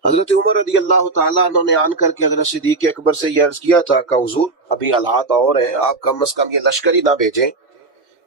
حضرت عمر رضی اللہ تعالیٰ عنہ نے آن کر کے حضرت صدیق اکبر سے یہ عرض کیا تھا کہ حضور ابھی حالات اور ہیں، آپ کم از کم یہ لشکر ہی نہ بھیجیں،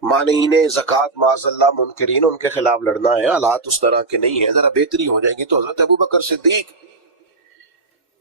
مانعین زکوٰۃ معاذ اللہ منکرین ان کے خلاف لڑنا ہے، حالات اس طرح کے نہیں ہیں، ذرا بہتری ہو جائے گی۔ تو حضرت ابو بکر صدیق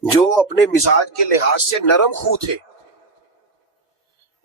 جو اپنے مزاج کے لحاظ سے نرم خو تھے،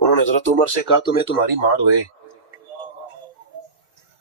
انہوں نے حضرت عمر سے کہا تمہیں تمہاری ماں روئے،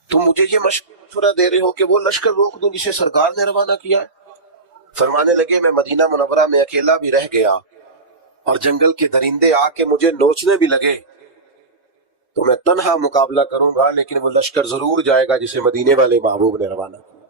تم مجھے یہ مشورہ دے رہے ہو کہ وہ لشکر روک دوں جسے سرکار نے روانہ کیا ہے؟ فرمانے لگے میں مدینہ منورہ میں اکیلا بھی رہ گیا اور جنگل کے درندے آ کے مجھے نوچنے بھی لگے تو میں تنہا مقابلہ کروں گا، لیکن وہ لشکر ضرور جائے گا جسے مدینے والے محبوب نے روانہ کیا۔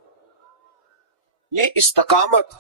یہ استقامت،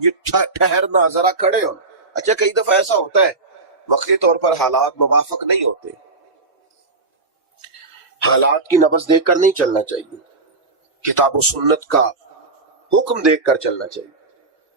یہ ٹھہرنا، ذرا کھڑے ہو۔ اچھا کئی دفعہ ایسا ہوتا ہے وقتی طور پر حالات موافق نہیں ہوتے، حالات کی نبض دیکھ کر نہیں چلنا چاہیے، کتاب و سنت کا حکم دیکھ کر چلنا چاہیے۔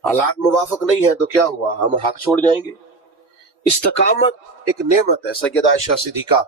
حالات موافق نہیں ہے تو کیا ہوا، ہم حق چھوڑ جائیں گے؟ استقامت ایک نعمت ہے۔ سیدہ عائشہ صدیقہ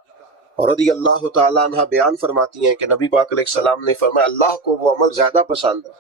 رضی اللہ تعالیٰ عنہ بیان فرماتی ہیں کہ نبی پاک علیہ السلام نے فرمایا اللہ کو وہ عمل زیادہ پسند ہے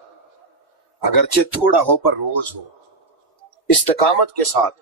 اگرچہ تھوڑا ہو پر روز ہو، استقامت کے ساتھ،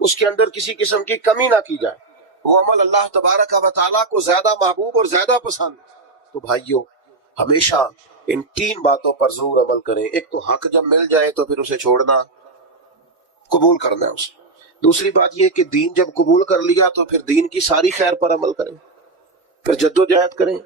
اس کے اندر کسی قسم کی کمی نہ کی جائے، وہ عمل اللہ تبارک و تعالیٰ کو زیادہ محبوب اور زیادہ پسند ہے۔ تو بھائیو ہمیشہ ان 3 باتوں پر ضرور عمل کریں۔ ایک تو حق جب مل جائے تو پھر اسے چھوڑنا، قبول کرنا ہے اسے۔ دوسری بات یہ کہ دین جب قبول کر لیا تو پھر دین کی ساری خیر پر عمل کریں، پھر جد و جہد کریں،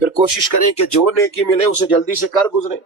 پھر کوشش کریں کہ جو نیکی ملے اسے جلدی سے کر گزریں۔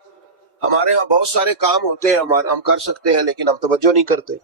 ہمارے ہاں بہت سارے کام ہوتے ہیں ہم کر سکتے ہیں لیکن ہم توجہ نہیں کرتے،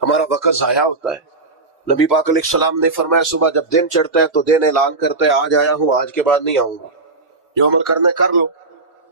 ہمارا وقت ضائع ہوتا ہے۔ نبی پاک علیہ السلام نے فرمایا صبح جب دن چڑھتا ہے تو دن اعلان کرتا ہے آج آیا ہوں، آج کے بعد نہیں آؤں گا، جو عمل کرنا ہے کر لو،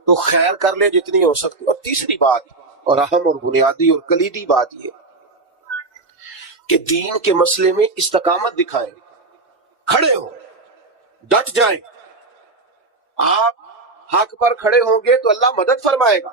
تو خیر کر لے جتنی ہو سکتی۔ اور تیسری بات اور اہم اور بنیادی اور کلیدی بات یہ کہ دین کے مسئلے میں استقامت دکھائیں، کھڑے ہو، ڈٹ جائیں. آپ حق پر کھڑے ہوں گے تو اللہ مدد فرمائے گا.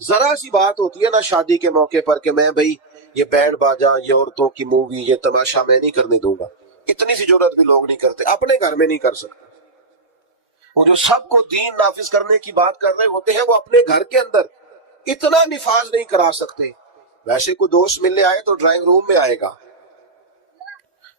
ذرا سی بات ہوتی ہے نا شادی کے موقع پر کہ میں بھائی یہ بینڈ باجا، یہ عورتوں کی مووی، یہ تماشا میں نہیں کرنے دوں گا. اتنی سی جرات بھی لوگ نہیں کرتے، اپنے گھر میں نہیں کر سکتے. وہ جو سب کو دین نافذ کرنے کی بات کر رہے ہوتے ہیں وہ اپنے گھر کے اندر اتنا نفاذ نہیں کرا سکتے. ویسے کوئی دوست ملنے آئے تو ڈرائنگ روم میں آئے گا.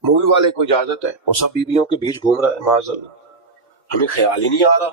مووی والے کو اجازت ہے، وہ سب بیویوں کے بیچ گھوم رہا ہے. معاذ اللہ، ہمیں خیال ہی نہیں آ رہا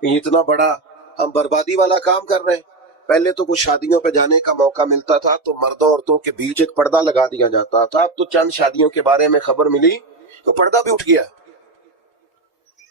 کہ یہ اتنا بڑا ہم بربادی والا کام کر رہے ہیں. پہلے تو کچھ شادیوں پہ جانے کا موقع ملتا تھا تو مردوں عورتوں کے بیچ ایک پردہ لگا دیا جاتا تھا. اب تو چند شادیوں کے بارے میں خبر ملی تو پردہ بھی اٹھ گیا.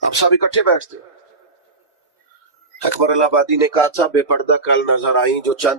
اب سب اکٹھے بیٹھتے. اکبر الہ آبادی نے کہا تھا بے پردہ کل نظر آئی جو چند